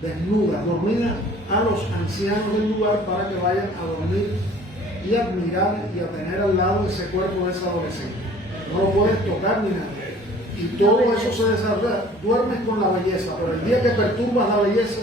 desnudas, dormidas a los ancianos del lugar para que vayan a dormir y admirar y a tener al lado ese cuerpo de esa adolescente. No lo puedes tocar ni nada. Y todo eso se desarrolla. Duermes con la belleza, pero el día que perturbas la belleza,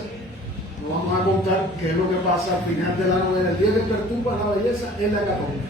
no vamos a contar qué es lo que pasa al final de la novela. El día que perturbas la belleza es la católica.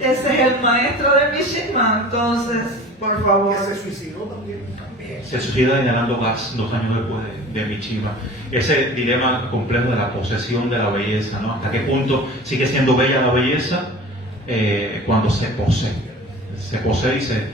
Ese es el maestro de Mishima, entonces, por favor. Que se suicidó también. Se suicida inhalando gas 2 años después de Mishima. Ese dilema complejo de la posesión de la belleza, ¿no? ¿Hasta qué punto sigue siendo bella la belleza cuando se posee? Se posee y se...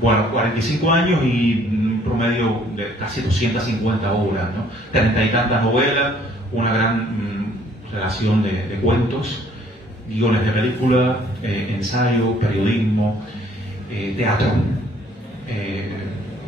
bueno, 45 años y un promedio de casi 250 obras, ¿no? 30 y tantas novelas, una gran relación de cuentos, guiones de película, ensayo, periodismo, teatro.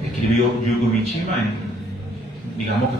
Escribió Yugo Mishima en, digamos,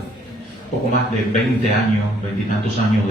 poco más de 20 años, 20 y tantos años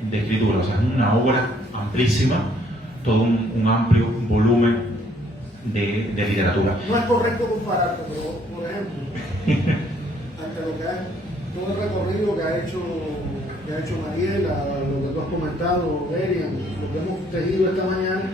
de escritura. O sea, es una obra amplísima, todo un amplio volumen de literatura. No es correcto compararlo, pero por ejemplo, ante lo que todo el recorrido que ha hecho Mariela, lo que tú has comentado, Derian, lo que hemos tejido esta mañana,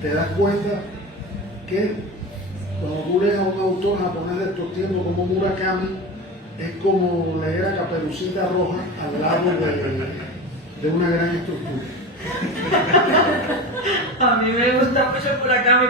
te das cuenta que cuando tú lees a un autor japonés de estos tiempos como Murakami, es como leer a Caperucita Roja al lado de una gran estructura. A mí me gusta mucho Murakami,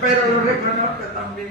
pero lo reconozco también.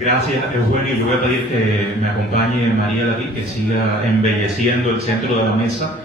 Gracias, Eugenio. Yo voy a pedir que me acompañe Mariela aquí, que siga embelleciendo el centro de la mesa.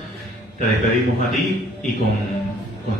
Te despedimos a ti y con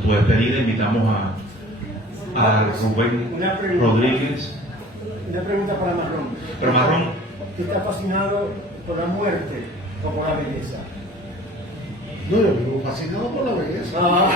tu despedida invitamos a Rubén Rodríguez. Una pregunta para Marrón. Pero Marrón, ¿Tú estás fascinado por la muerte o por la belleza? No, yo vivo fascinado por la belleza. Marrón,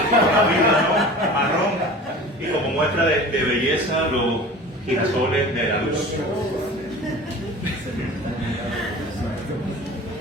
y como muestra de belleza, los girasoles de la luz.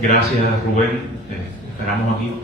Gracias, Rubén. Esperamos aquí.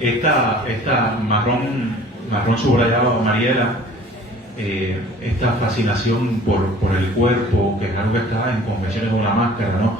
Esta marrón subrayaba Mariela, esta fascinación por el cuerpo, que es algo que está en Confesiones de una máscara, ¿no?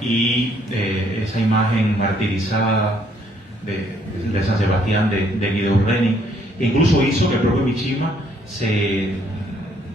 Y esa imagen martirizada de San Sebastián de Guido Reni, que incluso hizo que el propio Mishima se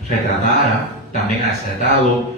retratara también acertado,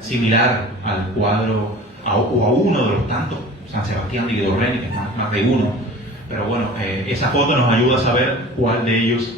similar al cuadro o a uno de los tantos San Sebastián de Guido Reni, que es más de uno. Pero bueno, esa foto nos ayuda a saber cuál de ellos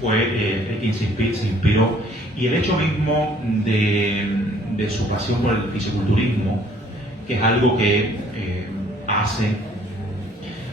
fue el que se inspiró. Y el hecho mismo de su pasión por el fisiculturismo, que es algo que hace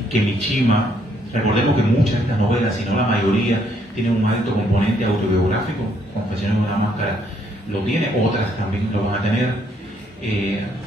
que Mishima, recordemos que muchas de estas novelas, si no la mayoría, tienen un alto componente autobiográfico. Confesiones de una máscara lo tiene, otras también lo van a tener,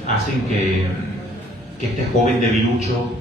hacen que este joven debilucho,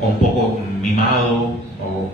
o un poco mimado, o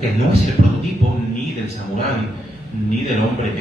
que no es el prototipo ni del samurái, ni del hombre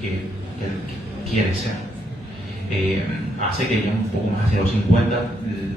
que quiere ser, hace que ya un poco más hacia los 50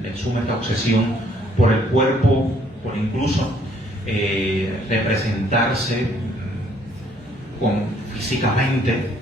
le suma esta obsesión por el cuerpo por incluso representarse físicamente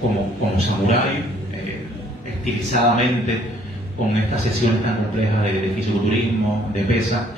como samurái, estilizadamente, con estas sesiones tan complejas de fisiculturismo, de pesa.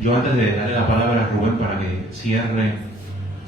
Yo, antes de darle la palabra a Rubén para que cierre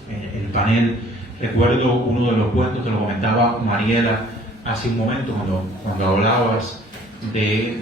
el panel, recuerdo uno de los cuentos que lo comentaba Mariela hace un momento, cuando hablabas de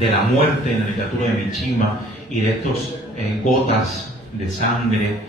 la muerte en la literatura de Mishima y de estos gotas de sangre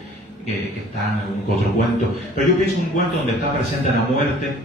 que están en otro cuento. Pero yo pienso un cuento donde está presente la muerte,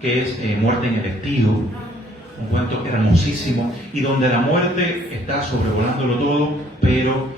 que es Muerte en el Estío, un cuento hermosísimo, y donde la muerte está sobrevolándolo todo, pero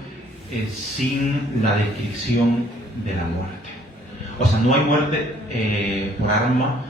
sin la descripción de la muerte. O sea, no hay muerte por arma,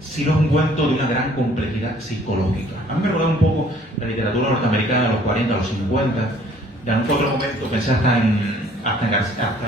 sino es un cuento de una gran complejidad psicológica. A mí me recuerda un poco la literatura norteamericana de los 40, a los 50, de algún otro momento, pensé hasta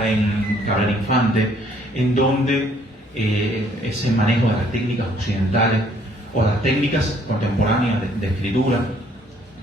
en Cabrera Infante, en donde ese manejo de las técnicas occidentales o las técnicas contemporáneas de escritura,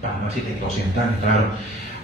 para no decir técnicas occidentales, claro,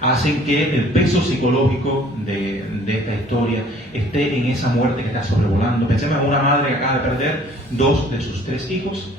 hacen que el peso psicológico de esta historia esté en esa muerte que está sobrevolando. Pensemos en una madre que acaba de perder 2 de sus 3 hijos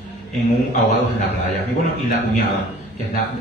ahogados en la playa. Y bueno, y la cuñada, que es la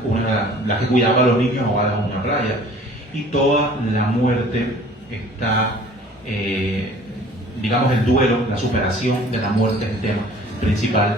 que cuidaba a los niños ahogados en una playa. Y toda la muerte está, digamos, el duelo, la superación de la muerte es el tema principal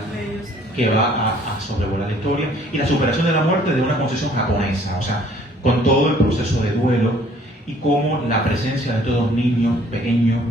que va a sobrevolar la historia, y la superación de la muerte de una concepción japonesa, o sea, con todo el proceso de duelo, y cómo la presencia de estos 2 niños pequeños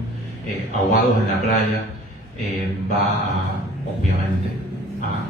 ahogados en la playa va obviamente a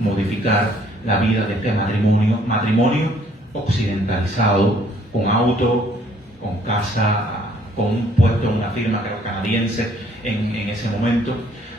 modificar la vida de este matrimonio occidentalizado, con auto, con casa, con un puesto en una firma canadiense en ese momento,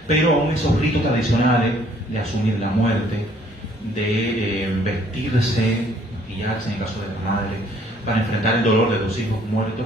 pero aún esos ritos tradicionales de asumir la muerte, de vestirse, maquillarse en el caso de la madre, para enfrentar el dolor de 2 hijos muertos,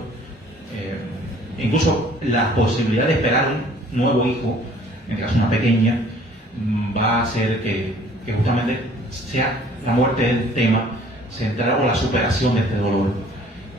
incluso la posibilidad de esperar un nuevo hijo, en el caso de una pequeña, va a hacer que justamente sea la muerte el tema central, o la superación de este dolor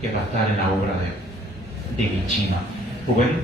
que va a estar en la obra de Mishima. Rubén,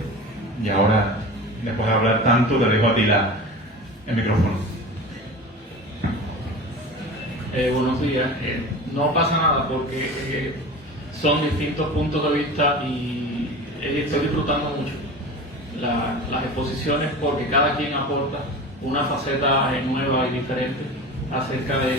y ahora, después de hablar tanto, te dejo a ti el micrófono. Buenos días. No pasa nada porque son distintos puntos de vista y estoy disfrutando mucho las exposiciones, porque cada quien aporta una faceta nueva y diferente acerca de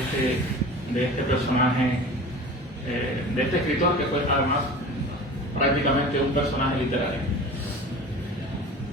este personaje, de este escritor que fue además prácticamente un personaje literario.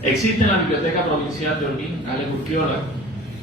Existe en la Biblioteca Provincial de Holguín, Ale Urquiola,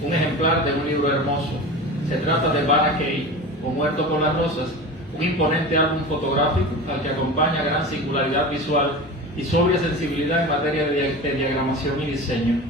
un ejemplar de un libro hermoso. Se trata de Bara Kei, o Muerto por las Rosas, un imponente álbum fotográfico al que acompaña gran singularidad visual y sobria sensibilidad en materia de diagramación y diseño,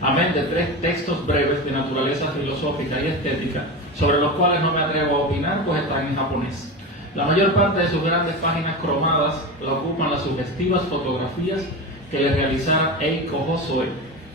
amén de 3 textos breves de naturaleza filosófica y estética, sobre los cuales no me atrevo a opinar, pues están en japonés. La mayor parte de sus grandes páginas cromadas la ocupan las sugestivas fotografías que le realizara Eiko Hosoe,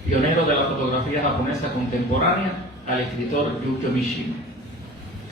pionero de la fotografía japonesa contemporánea, al escritor Yukio Mishima.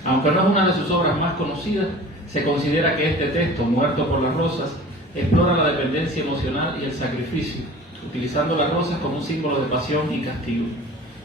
Aunque no es una de sus obras más conocidas, se considera que este texto, Muerto por las Rosas, explora la dependencia emocional y el sacrificio, utilizando las rosas como un símbolo de pasión y castigo.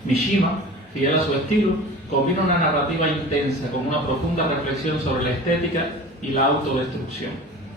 Mishima, fiel a su estilo, combina una narrativa intensa con una profunda reflexión sobre la estética y la autodestrucción.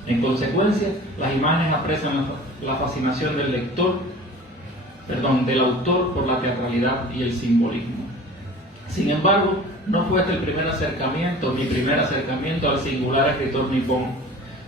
En consecuencia, las imágenes apresan la fascinación del autor por la teatralidad y el simbolismo. Sin embargo, no fue este mi primer acercamiento al singular escritor nipón,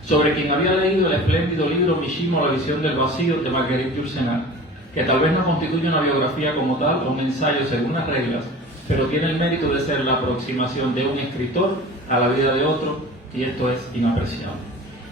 sobre quien había leído el espléndido libro Mishima, La visión del vacío, de Marguerite Yourcenar, que tal vez no constituye una biografía como tal o un ensayo según las reglas, pero tiene el mérito de ser la aproximación de un escritor a la vida de otro, y esto es inapreciable.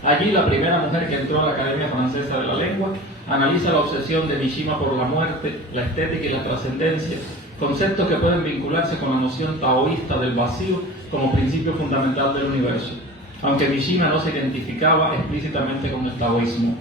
Allí, la primera mujer que entró a la Academia Francesa de la Lengua analiza la obsesión de Mishima por la muerte, la estética y la trascendencia, conceptos que pueden vincularse con la noción taoísta del vacío como principio fundamental del universo, aunque Mishima no se identificaba explícitamente con el taoísmo.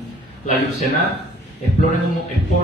La Yourcenar expone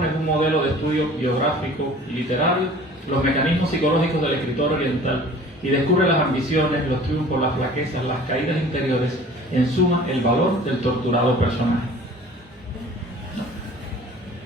en un modelo de estudio biográfico y literario los mecanismos psicológicos del escritor oriental y descubre las ambiciones, los triunfos, las flaquezas, las caídas interiores en suma, el valor del torturado personaje.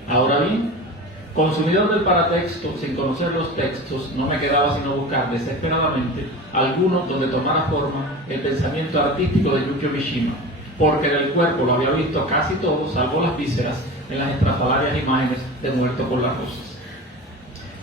Ahora bien, consumidor del paratexto, sin conocer los textos, no me quedaba sino buscar desesperadamente alguno donde tomara forma el pensamiento artístico de Yukio Mishima, porque del cuerpo lo había visto casi todo, salvo las vísceras, en las estrafalarias imágenes de Muerto por las Rosas.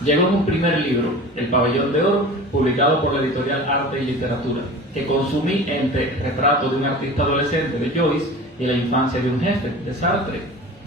Llegó en un primer libro, El Pabellón de Oro, publicado por la editorial Arte y Literatura, que consumí entre Retrato de un artista adolescente de Joyce y La infancia de un jefe de Sartre,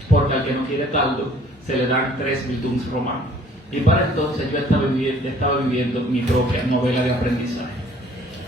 porque al que no quiere taldo se le dan 3 Bildungsroman. Y para entonces yo estaba viviendo mi propia novela de aprendizaje.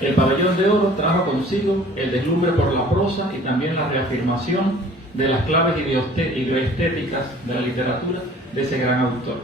El Pabellón de Oro trajo consigo el deslumbre por la prosa y también la reafirmación de las claves ideoestéticas de la literatura de ese gran autor.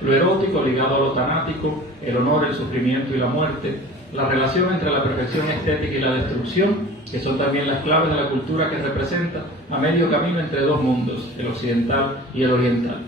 Lo erótico ligado a lo tanático, el honor, el sufrimiento y la muerte, la relación entre la perfección estética y la destrucción, que son también las claves de la cultura que representa a medio camino entre dos mundos, el occidental y el oriental.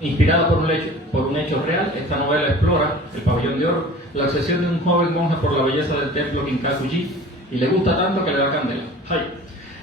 Inspirada por un hecho real, esta novela explora, El Pabellón de Oro, la obsesión de un joven monje por la belleza del templo Kinkaku-ji, y le gusta tanto que le da candela. ¡Ay!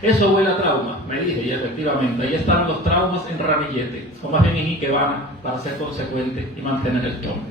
Eso huele a trauma, me dije, y efectivamente, ahí están los traumas en ramillete, o más bien en ikebana, para ser consecuente y mantener el tono.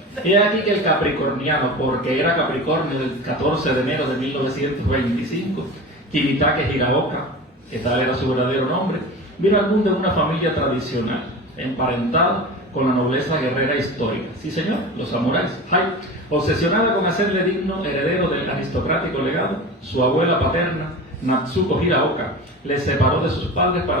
He aquí que el capricorniano, porque era Capricornio del 14 de enero de 1925, Kimitake Hiraoka, que tal era su verdadero nombre, vino al mundo en una familia tradicional, emparentada con la nobleza guerrera histórica. Sí, señor, los samuráis. ¡Ay! Obsesionada con hacerle digno heredero del aristocrático legado, su abuela paterna, Natsuko Hiraoka, le separó de sus padres para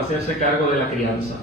hacerse cargo de la crianza.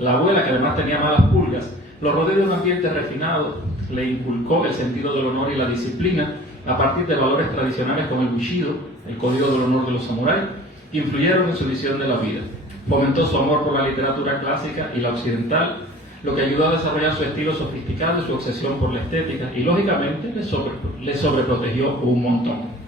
La abuela, que además tenía malas pulgas, lo rodeó de un ambiente refinado, le inculcó el sentido del honor y la disciplina a partir de valores tradicionales como el Bushido, el código del honor de los samuráis, que influyeron en su visión de la vida. Fomentó su amor por la literatura clásica y la occidental, lo que ayudó a desarrollar su estilo sofisticado y su obsesión por la estética, y lógicamente le sobreprotegió un montón.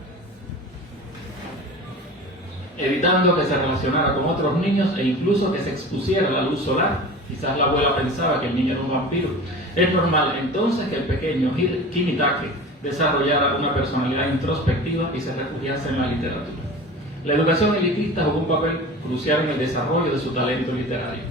Evitando que se relacionara con otros niños e incluso que se expusiera a la luz solar. Quizás la abuela pensaba que el niño era un vampiro. Es normal entonces que el pequeño Kimitake desarrollara una personalidad introspectiva y se refugiase en la literatura. La educación elitista jugó un papel crucial en el desarrollo de su talento literario.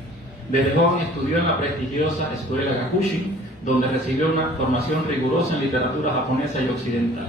Desde joven estudió en la prestigiosa escuela Gakushin, donde recibió una formación rigurosa en literatura japonesa y occidental.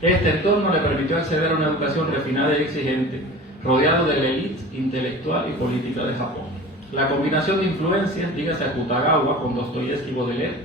Este entorno le permitió acceder a una educación refinada y exigente, rodeado de la élite intelectual y política de Japón. La combinación de influencias, dígase a Kutagawa con Dostoyevsky y Baudelaire,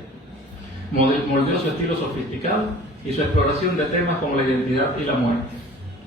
moldeó su estilo sofisticado y su exploración de temas como la identidad y la muerte.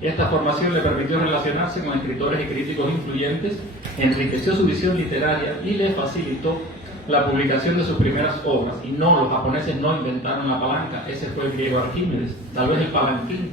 Esta formación le permitió relacionarse con escritores y críticos influyentes, enriqueció su visión literaria y le facilitó la publicación de sus primeras obras. Y no, los japoneses no inventaron la palanca, ese fue el griego Arquímedes, tal vez el palanquín,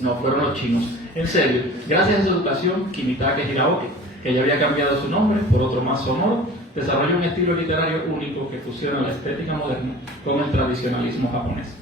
no, fueron los chinos. En serio, gracias a su educación, Kimitake Hiraoka, que ya había cambiado su nombre por otro más sonoro, desarrolló un estilo literario único que fusiona la estética moderna con el tradicionalismo japonés.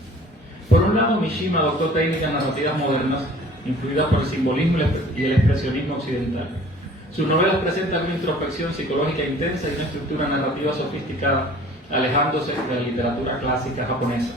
Por un lado, Mishima adoptó técnicas narrativas modernas influidas por el simbolismo y el expresionismo occidental. Sus novelas presentan una introspección psicológica intensa y una estructura narrativa sofisticada, alejándose de la literatura clásica japonesa.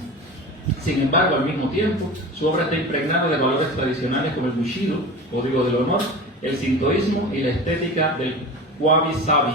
Sin embargo, al mismo tiempo, su obra está impregnada de valores tradicionales como el Bushido, código del honor, el sintoísmo y la estética del wabi-sabi,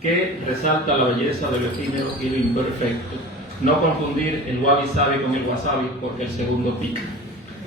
que resalta la belleza de lo efímero y lo imperfecto. No confundir el wabi-sabi con el wasabi, porque el segundo pica.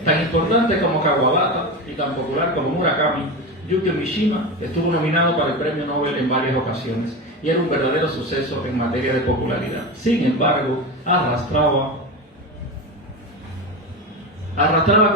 Tan importante como Kawabata y tan popular como Murakami, Yukio Mishima estuvo nominado para el Premio Nobel en varias ocasiones y era un verdadero suceso en materia de popularidad. Sin embargo, arrastraba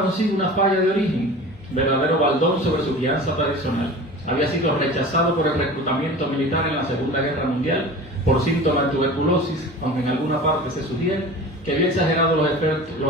consigo una falla de origen, verdadero baldón sobre su crianza tradicional. Había sido rechazado por el reclutamiento militar en la Segunda Guerra Mundial por síntomas de tuberculosis, aunque en alguna parte se sugiere que había exagerado los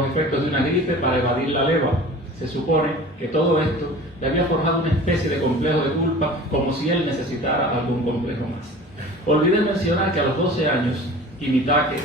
efectos de una gripe para evadir la leva. Se supone que todo esto le había forjado una especie de complejo de culpa, como si él necesitara algún complejo más. Olvidé mencionar que a los 12 años, Kimitake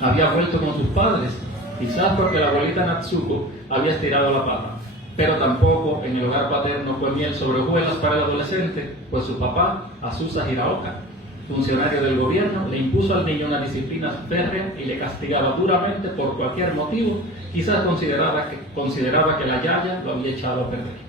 había vuelto con sus padres, quizás porque la abuelita Natsuko había estirado la pata. Pero tampoco en el hogar paterno fue miel sobre hojuelas para el adolescente, pues su papá, Asusa Hiraoka, funcionario del gobierno, le impuso al niño una disciplina férrea y le castigaba duramente por cualquier motivo. Quizás consideraba que la yaya lo había echado a perder.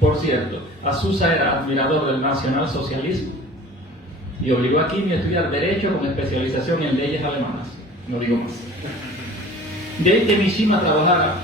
Por cierto, Azusa era admirador del nacionalsocialismo y obligó a Kimi a estudiar Derecho con especialización en leyes alemanas. No digo más. De ahí que Mishima trabajara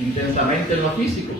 intensamente en lo físico,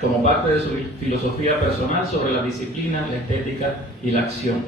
como parte de su filosofía personal sobre la disciplina, la estética y la acción.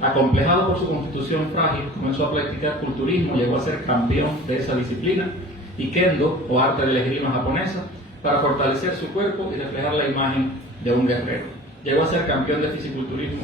Acomplejado por su constitución frágil, comenzó a practicar culturismo, llegó a ser campeón de esa disciplina, y kendo, o arte de la esgrima japonesa, para fortalecer su cuerpo y reflejar la imagen de un guerrero. Llegó a ser campeón de fisiculturismo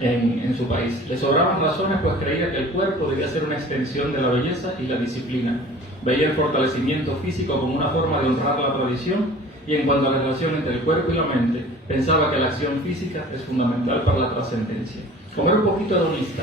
en su país. Le sobraban razones, pues creía que el cuerpo debía ser una extensión de la belleza y la disciplina. Veía el fortalecimiento físico como una forma de honrar la tradición, y en cuanto a la relación entre el cuerpo y la mente, pensaba que la acción física es fundamental para la trascendencia. Como era un poquito hedonista,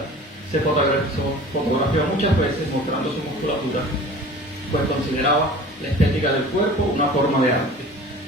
se fotografió muchas veces mostrando su musculatura, pues consideraba la estética del cuerpo una forma de arte.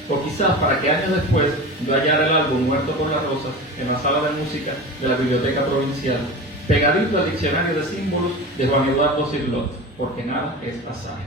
O quizás para que años después yo hallara el álbum Muerto por las Rosas en la sala de música de la Biblioteca Provincial, pegadito al diccionario de símbolos de Juan Eduardo Cirlot, porque nada es azar.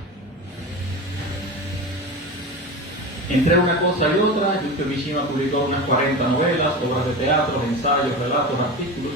Entre una cosa y otra, Yukio Mishima publicó unas 40 novelas, obras de teatro, ensayos, relatos, artículos.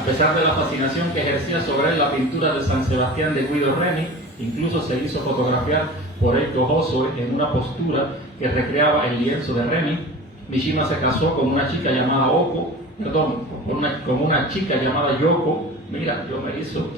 A pesar de la fascinación que ejercía sobre él la pintura de San Sebastián de Guido Reni, incluso se hizo fotografiar por Eiko Hosoe en una postura que recreaba el lienzo de Reni. Mishima se casó con una chica llamada con una chica llamada Yoko, mira, yo me hizo,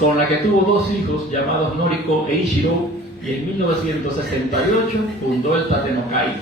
con la que tuvo 2 hijos llamados Noriko e Ichiro, y en 1968 fundó el Tatenokai,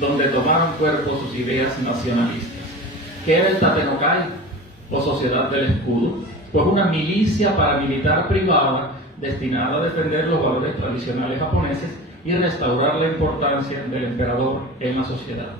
donde tomaron cuerpo sus ideas nacionalistas. ¿Qué era el Tatenokai, o Sociedad del Escudo? Pues una milicia paramilitar privada destinada a defender los valores tradicionales japoneses y restaurar la importancia del emperador en la sociedad.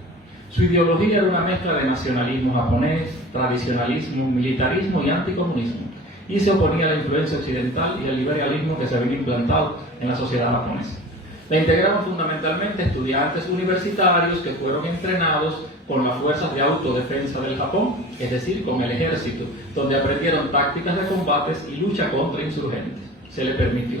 Su ideología era una mezcla de nacionalismo japonés, tradicionalismo, militarismo y anticomunismo, y se oponía a la influencia occidental y al liberalismo que se había implantado en la sociedad japonesa. La integraban fundamentalmente estudiantes universitarios que fueron entrenados con las fuerzas de autodefensa del Japón, es decir, con el ejército, donde aprendieron tácticas de combates y lucha contra insurgentes. Se le permitió.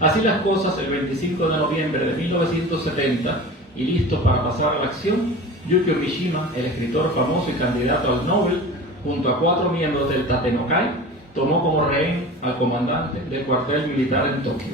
Así las cosas, el 25 de noviembre de 1970, y listos para pasar a la acción, Yukio Mishima, el escritor famoso y candidato al Nobel, junto a 4 miembros del Tatenokai, tomó como rehén al comandante del cuartel militar en Tokio.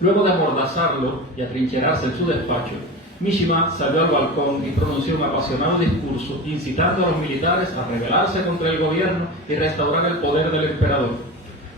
Luego de amordazarlo y atrincherarse en su despacho, Mishima salió al balcón y pronunció un apasionado discurso incitando a los militares a rebelarse contra el gobierno y restaurar el poder del emperador,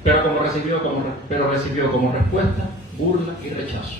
pero recibió como respuesta burla y rechazo.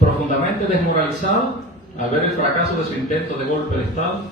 Profundamente desmoralizado al ver el fracaso de su intento de golpe de Estado,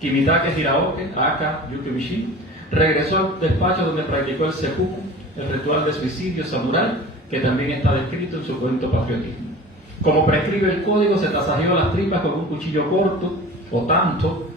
Kimitake Hiraoka, aka Yukio Mishima, regresó al despacho donde practicó el seppuku, el ritual de suicidio samurái, que también está descrito en su cuento Patriotismo. Como prescribe el código, se tasajeó las tripas con un cuchillo corto, o tanto,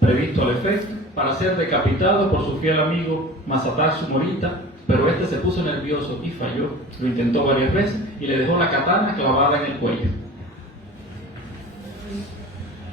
previsto al efecto, para ser decapitado por su fiel amigo Masatsu Morita, pero este se puso nervioso y falló. Lo intentó varias veces y le dejó la katana clavada en el cuello,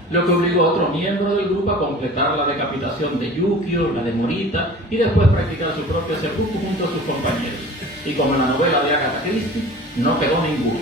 lo que obligó a otro miembro del grupo a completar la decapitación de Yukio, la de Morita, y después practicar su propio seppuku junto a sus compañeros. Y como en la novela de Agatha Christie, no quedó ninguno.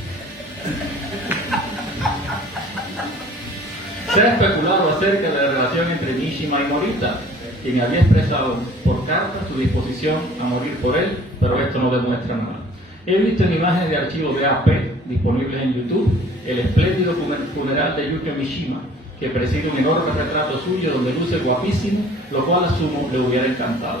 Se ha especulado acerca de la relación entre Mishima y Morita, quien había expresado por carta su disposición a morir por él, pero esto no demuestra nada. He visto en imágenes de archivo de AP disponibles en YouTube el espléndido funeral de Yukio Mishima, que preside un enorme retrato suyo donde luce guapísimo, lo cual asumo le hubiera encantado.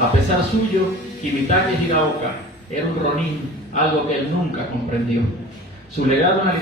A pesar suyo, Kimitake Hiraoka era un ronin, algo que él nunca comprendió. Su legado en la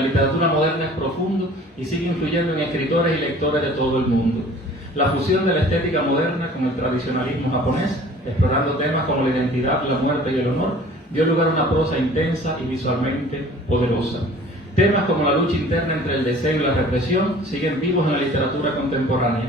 literatura moderna es profundo y sigue influyendo en escritores y lectores de todo el mundo. La fusión de la estética moderna con el tradicionalismo japonés, explorando temas como la identidad, la muerte y el honor, dio lugar a una prosa intensa y visualmente poderosa. Temas como la lucha interna entre el deseo y la represión siguen vivos en la literatura contemporánea.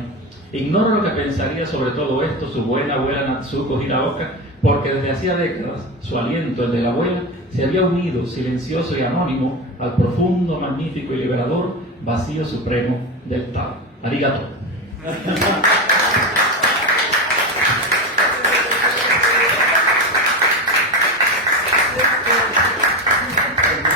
Ignoro lo que pensaría sobre todo esto su buena abuela Natsuko Hiraoka, porque desde hacía décadas su aliento, el de la abuela, se había unido silencioso y anónimo al profundo, magnífico y liberador vacío supremo del Tao. Arigato.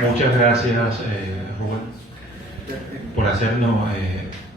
Muchas gracias, Rubén, por hacernos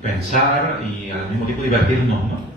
pensar y al mismo tiempo divertirnos, ¿no?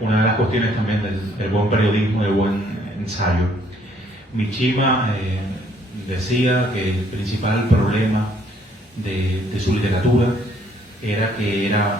Una de las cuestiones también del buen periodismo, del buen ensayo. Mishima decía que el principal problema de su literatura era que era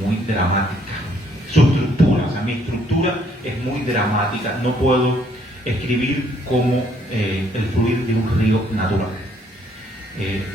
muy dramática. Su estructura, o sea, mi estructura es muy dramática. No puedo escribir como el fluir de un río natural.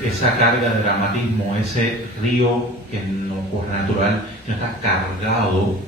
Esa carga de dramatismo, ese río que no corre natural, no está cargado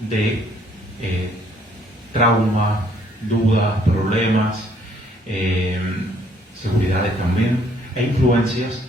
de traumas, dudas, problemas, seguridades también, e influencias.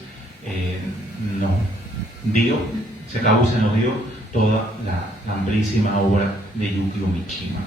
Se nos dio toda la amplísima obra de Yukio Mishima.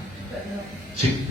Sí.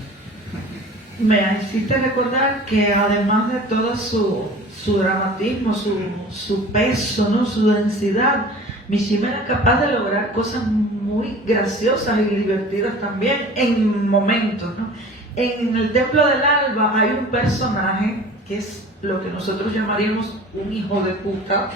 Me hiciste recordar que además de todo su dramatismo, su peso, ¿no? Su densidad, Mishima era capaz de lograr cosas muy graciosas y divertidas también en momentos, ¿no? En el Templo del Alba hay un personaje que es lo que nosotros llamaríamos un hijo de puta,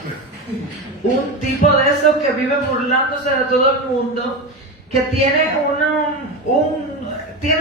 un tipo de esos que vive burlándose de todo el mundo, que tiene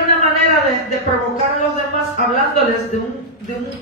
una manera de provocar a los demás hablándoles de un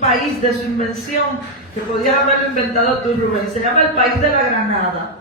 país, de su invención, que podías haberlo inventado tú, Rubén. Se llama el país de la Granada.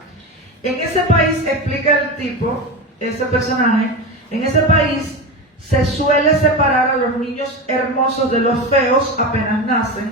En ese país, explica el tipo, ese personaje, en ese país se suele separar a los niños hermosos de los feos apenas nacen.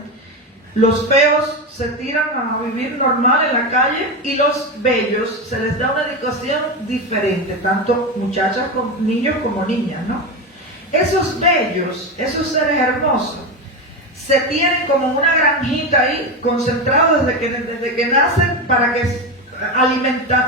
Los feos se tiran a vivir normal en la calle y los bellos se les da una educación diferente, tanto muchachas, niños como niñas, ¿no? Esos bellos, esos seres hermosos, se tienen como una granjita ahí, concentrados desde que nacen para que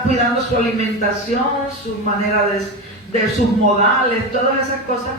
cuidando su alimentación, su manera de sus modales, todas esas cosas,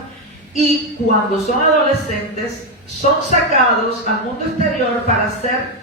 y cuando son adolescentes son sacados al mundo exterior para ser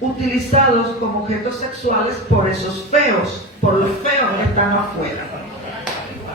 utilizados como objetos sexuales por esos feos, por los feos que están afuera.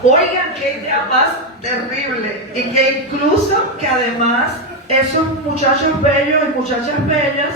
Oigan qué idea más terrible, y que incluso que además esos muchachos bellos y muchachas bellas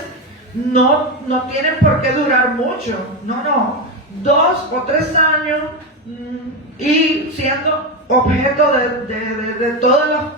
no tienen por qué durar mucho, no, 2 o 3 años y siendo objeto de todos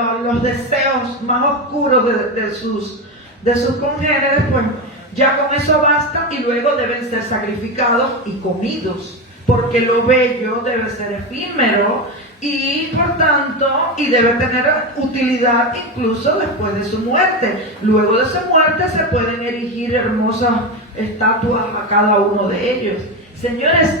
los deseos más oscuros de sus congéneres, pues ya con eso basta, y luego deben ser sacrificados y comidos, porque lo bello debe ser efímero y por tanto, y debe tener utilidad incluso después de su muerte. Luego de su muerte se pueden erigir hermosas estatuas a cada uno de ellos. Señores,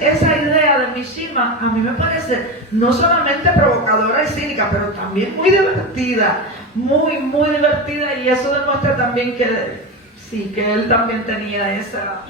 esa idea de Mishima a mí me parece no solamente provocadora y cínica, pero también muy divertida, muy divertida, y eso demuestra también que sí, que él también tenía esa...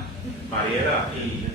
Mariela y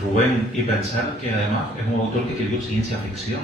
Rubén, y pensar que además es un autor que escribió ciencia ficción,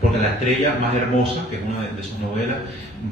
porque La estrella más hermosa, que es una de sus novelas,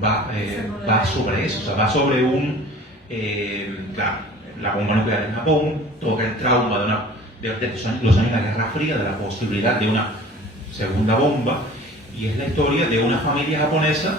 va sobre eso, o sea, va sobre la bomba nuclear en Japón, toca el trauma de los años de la Guerra Fría, de la posibilidad de una segunda bomba, y es la historia de una familia japonesa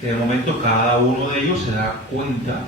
que de momento cada uno de ellos se da cuenta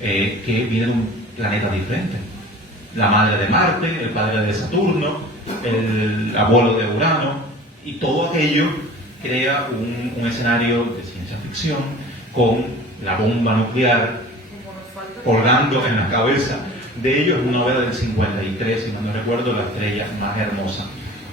que viene de un planeta diferente. La madre de Marte, el padre de Saturno, el abuelo de Urano, y todo aquello crea un escenario de ciencia ficción con la bomba nuclear colgando en la cabeza de ellos. Es una novela del 53, si no recuerdo, La estrella más hermosa.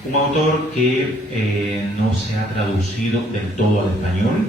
Un autor que no se ha traducido del todo al español.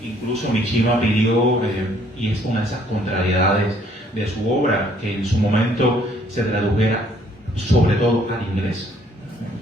Incluso Mishima pidió, y es una de esas contrariedades de su obra, que en su momento se tradujera sobre todo al inglés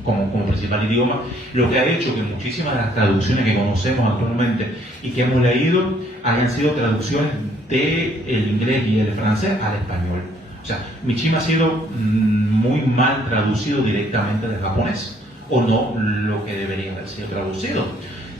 como principal idioma, lo que ha hecho que muchísimas de las traducciones que conocemos actualmente y que hemos leído hayan sido traducciones del inglés y del francés al español. O sea, Mishima ha sido muy mal traducido directamente del japonés, o no lo que debería haber sido traducido,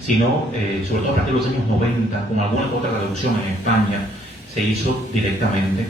sino, sobre todo a partir de los años 90, con alguna otra traducción en España, se hizo directamente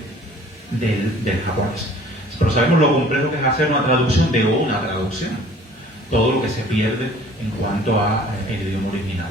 del japonés. Pero sabemos lo complejo que es hacer una traducción de una traducción, todo lo que se pierde en cuanto a el idioma original.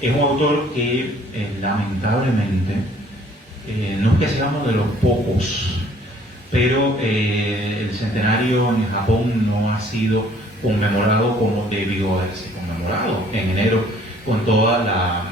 Es un autor que lamentablemente no es que seamos de los pocos, pero el centenario en Japón no ha sido conmemorado como debió haberse conmemorado en enero, con toda la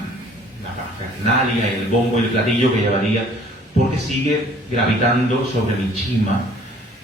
parafernalia, el bombo y el platillo que llevaría, porque sigue gravitando sobre Mishima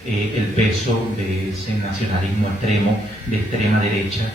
el peso de ese nacionalismo extremo, de extrema derecha,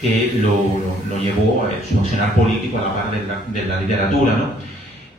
que lo llevó a su accionar político a la par de la literatura, ¿no?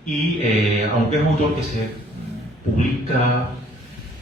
Y aunque es un autor que se publica,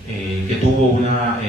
que tuvo una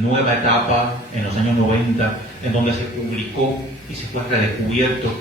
nueva etapa en los años 90, en donde se publicó y se fue redescubierto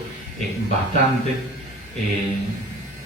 bastante,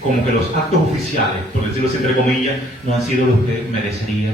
como que los actos oficiales, por decirlo así entre comillas, no han sido los que merecería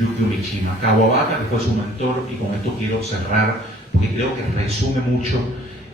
Yukio Mishima. Kawabata, que fue su mentor, y con esto quiero cerrar, porque creo que resume mucho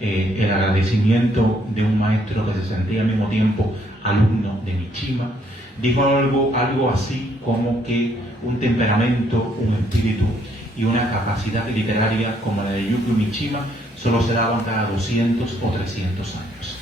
el agradecimiento de un maestro que se sentía al mismo tiempo alumno de Mishima. Dijo algo así como que un temperamento, un espíritu y una capacidad literaria como la de Yukio Mishima solo se daban cada 200 o 300 años.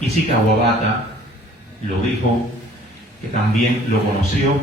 Y si Kawabata lo dijo, que también lo conoció,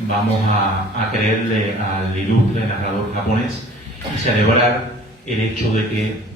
vamos a creerle al ilustre narrador japonés y celebrar el hecho de que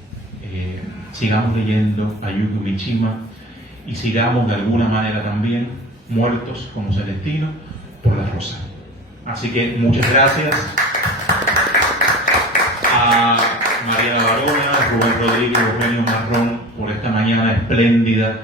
sigamos leyendo a Yukio Mishima y sigamos de alguna manera también muertos como Celestino por la rosa. Así que muchas gracias a María Barona, a Rubén Rodríguez y Eugenio Marrón por esta mañana espléndida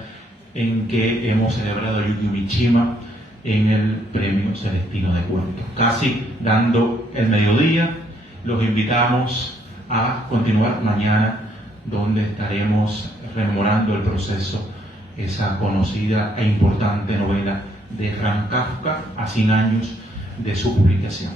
en que hemos celebrado a Yukio Mishima en el Premio Celestino de Cuentos. Casi dando el mediodía, los invitamos a continuar mañana, donde estaremos rememorando el proceso, esa conocida e importante novela de Franz Kafka a 100 años de su publicación.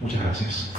Muchas gracias.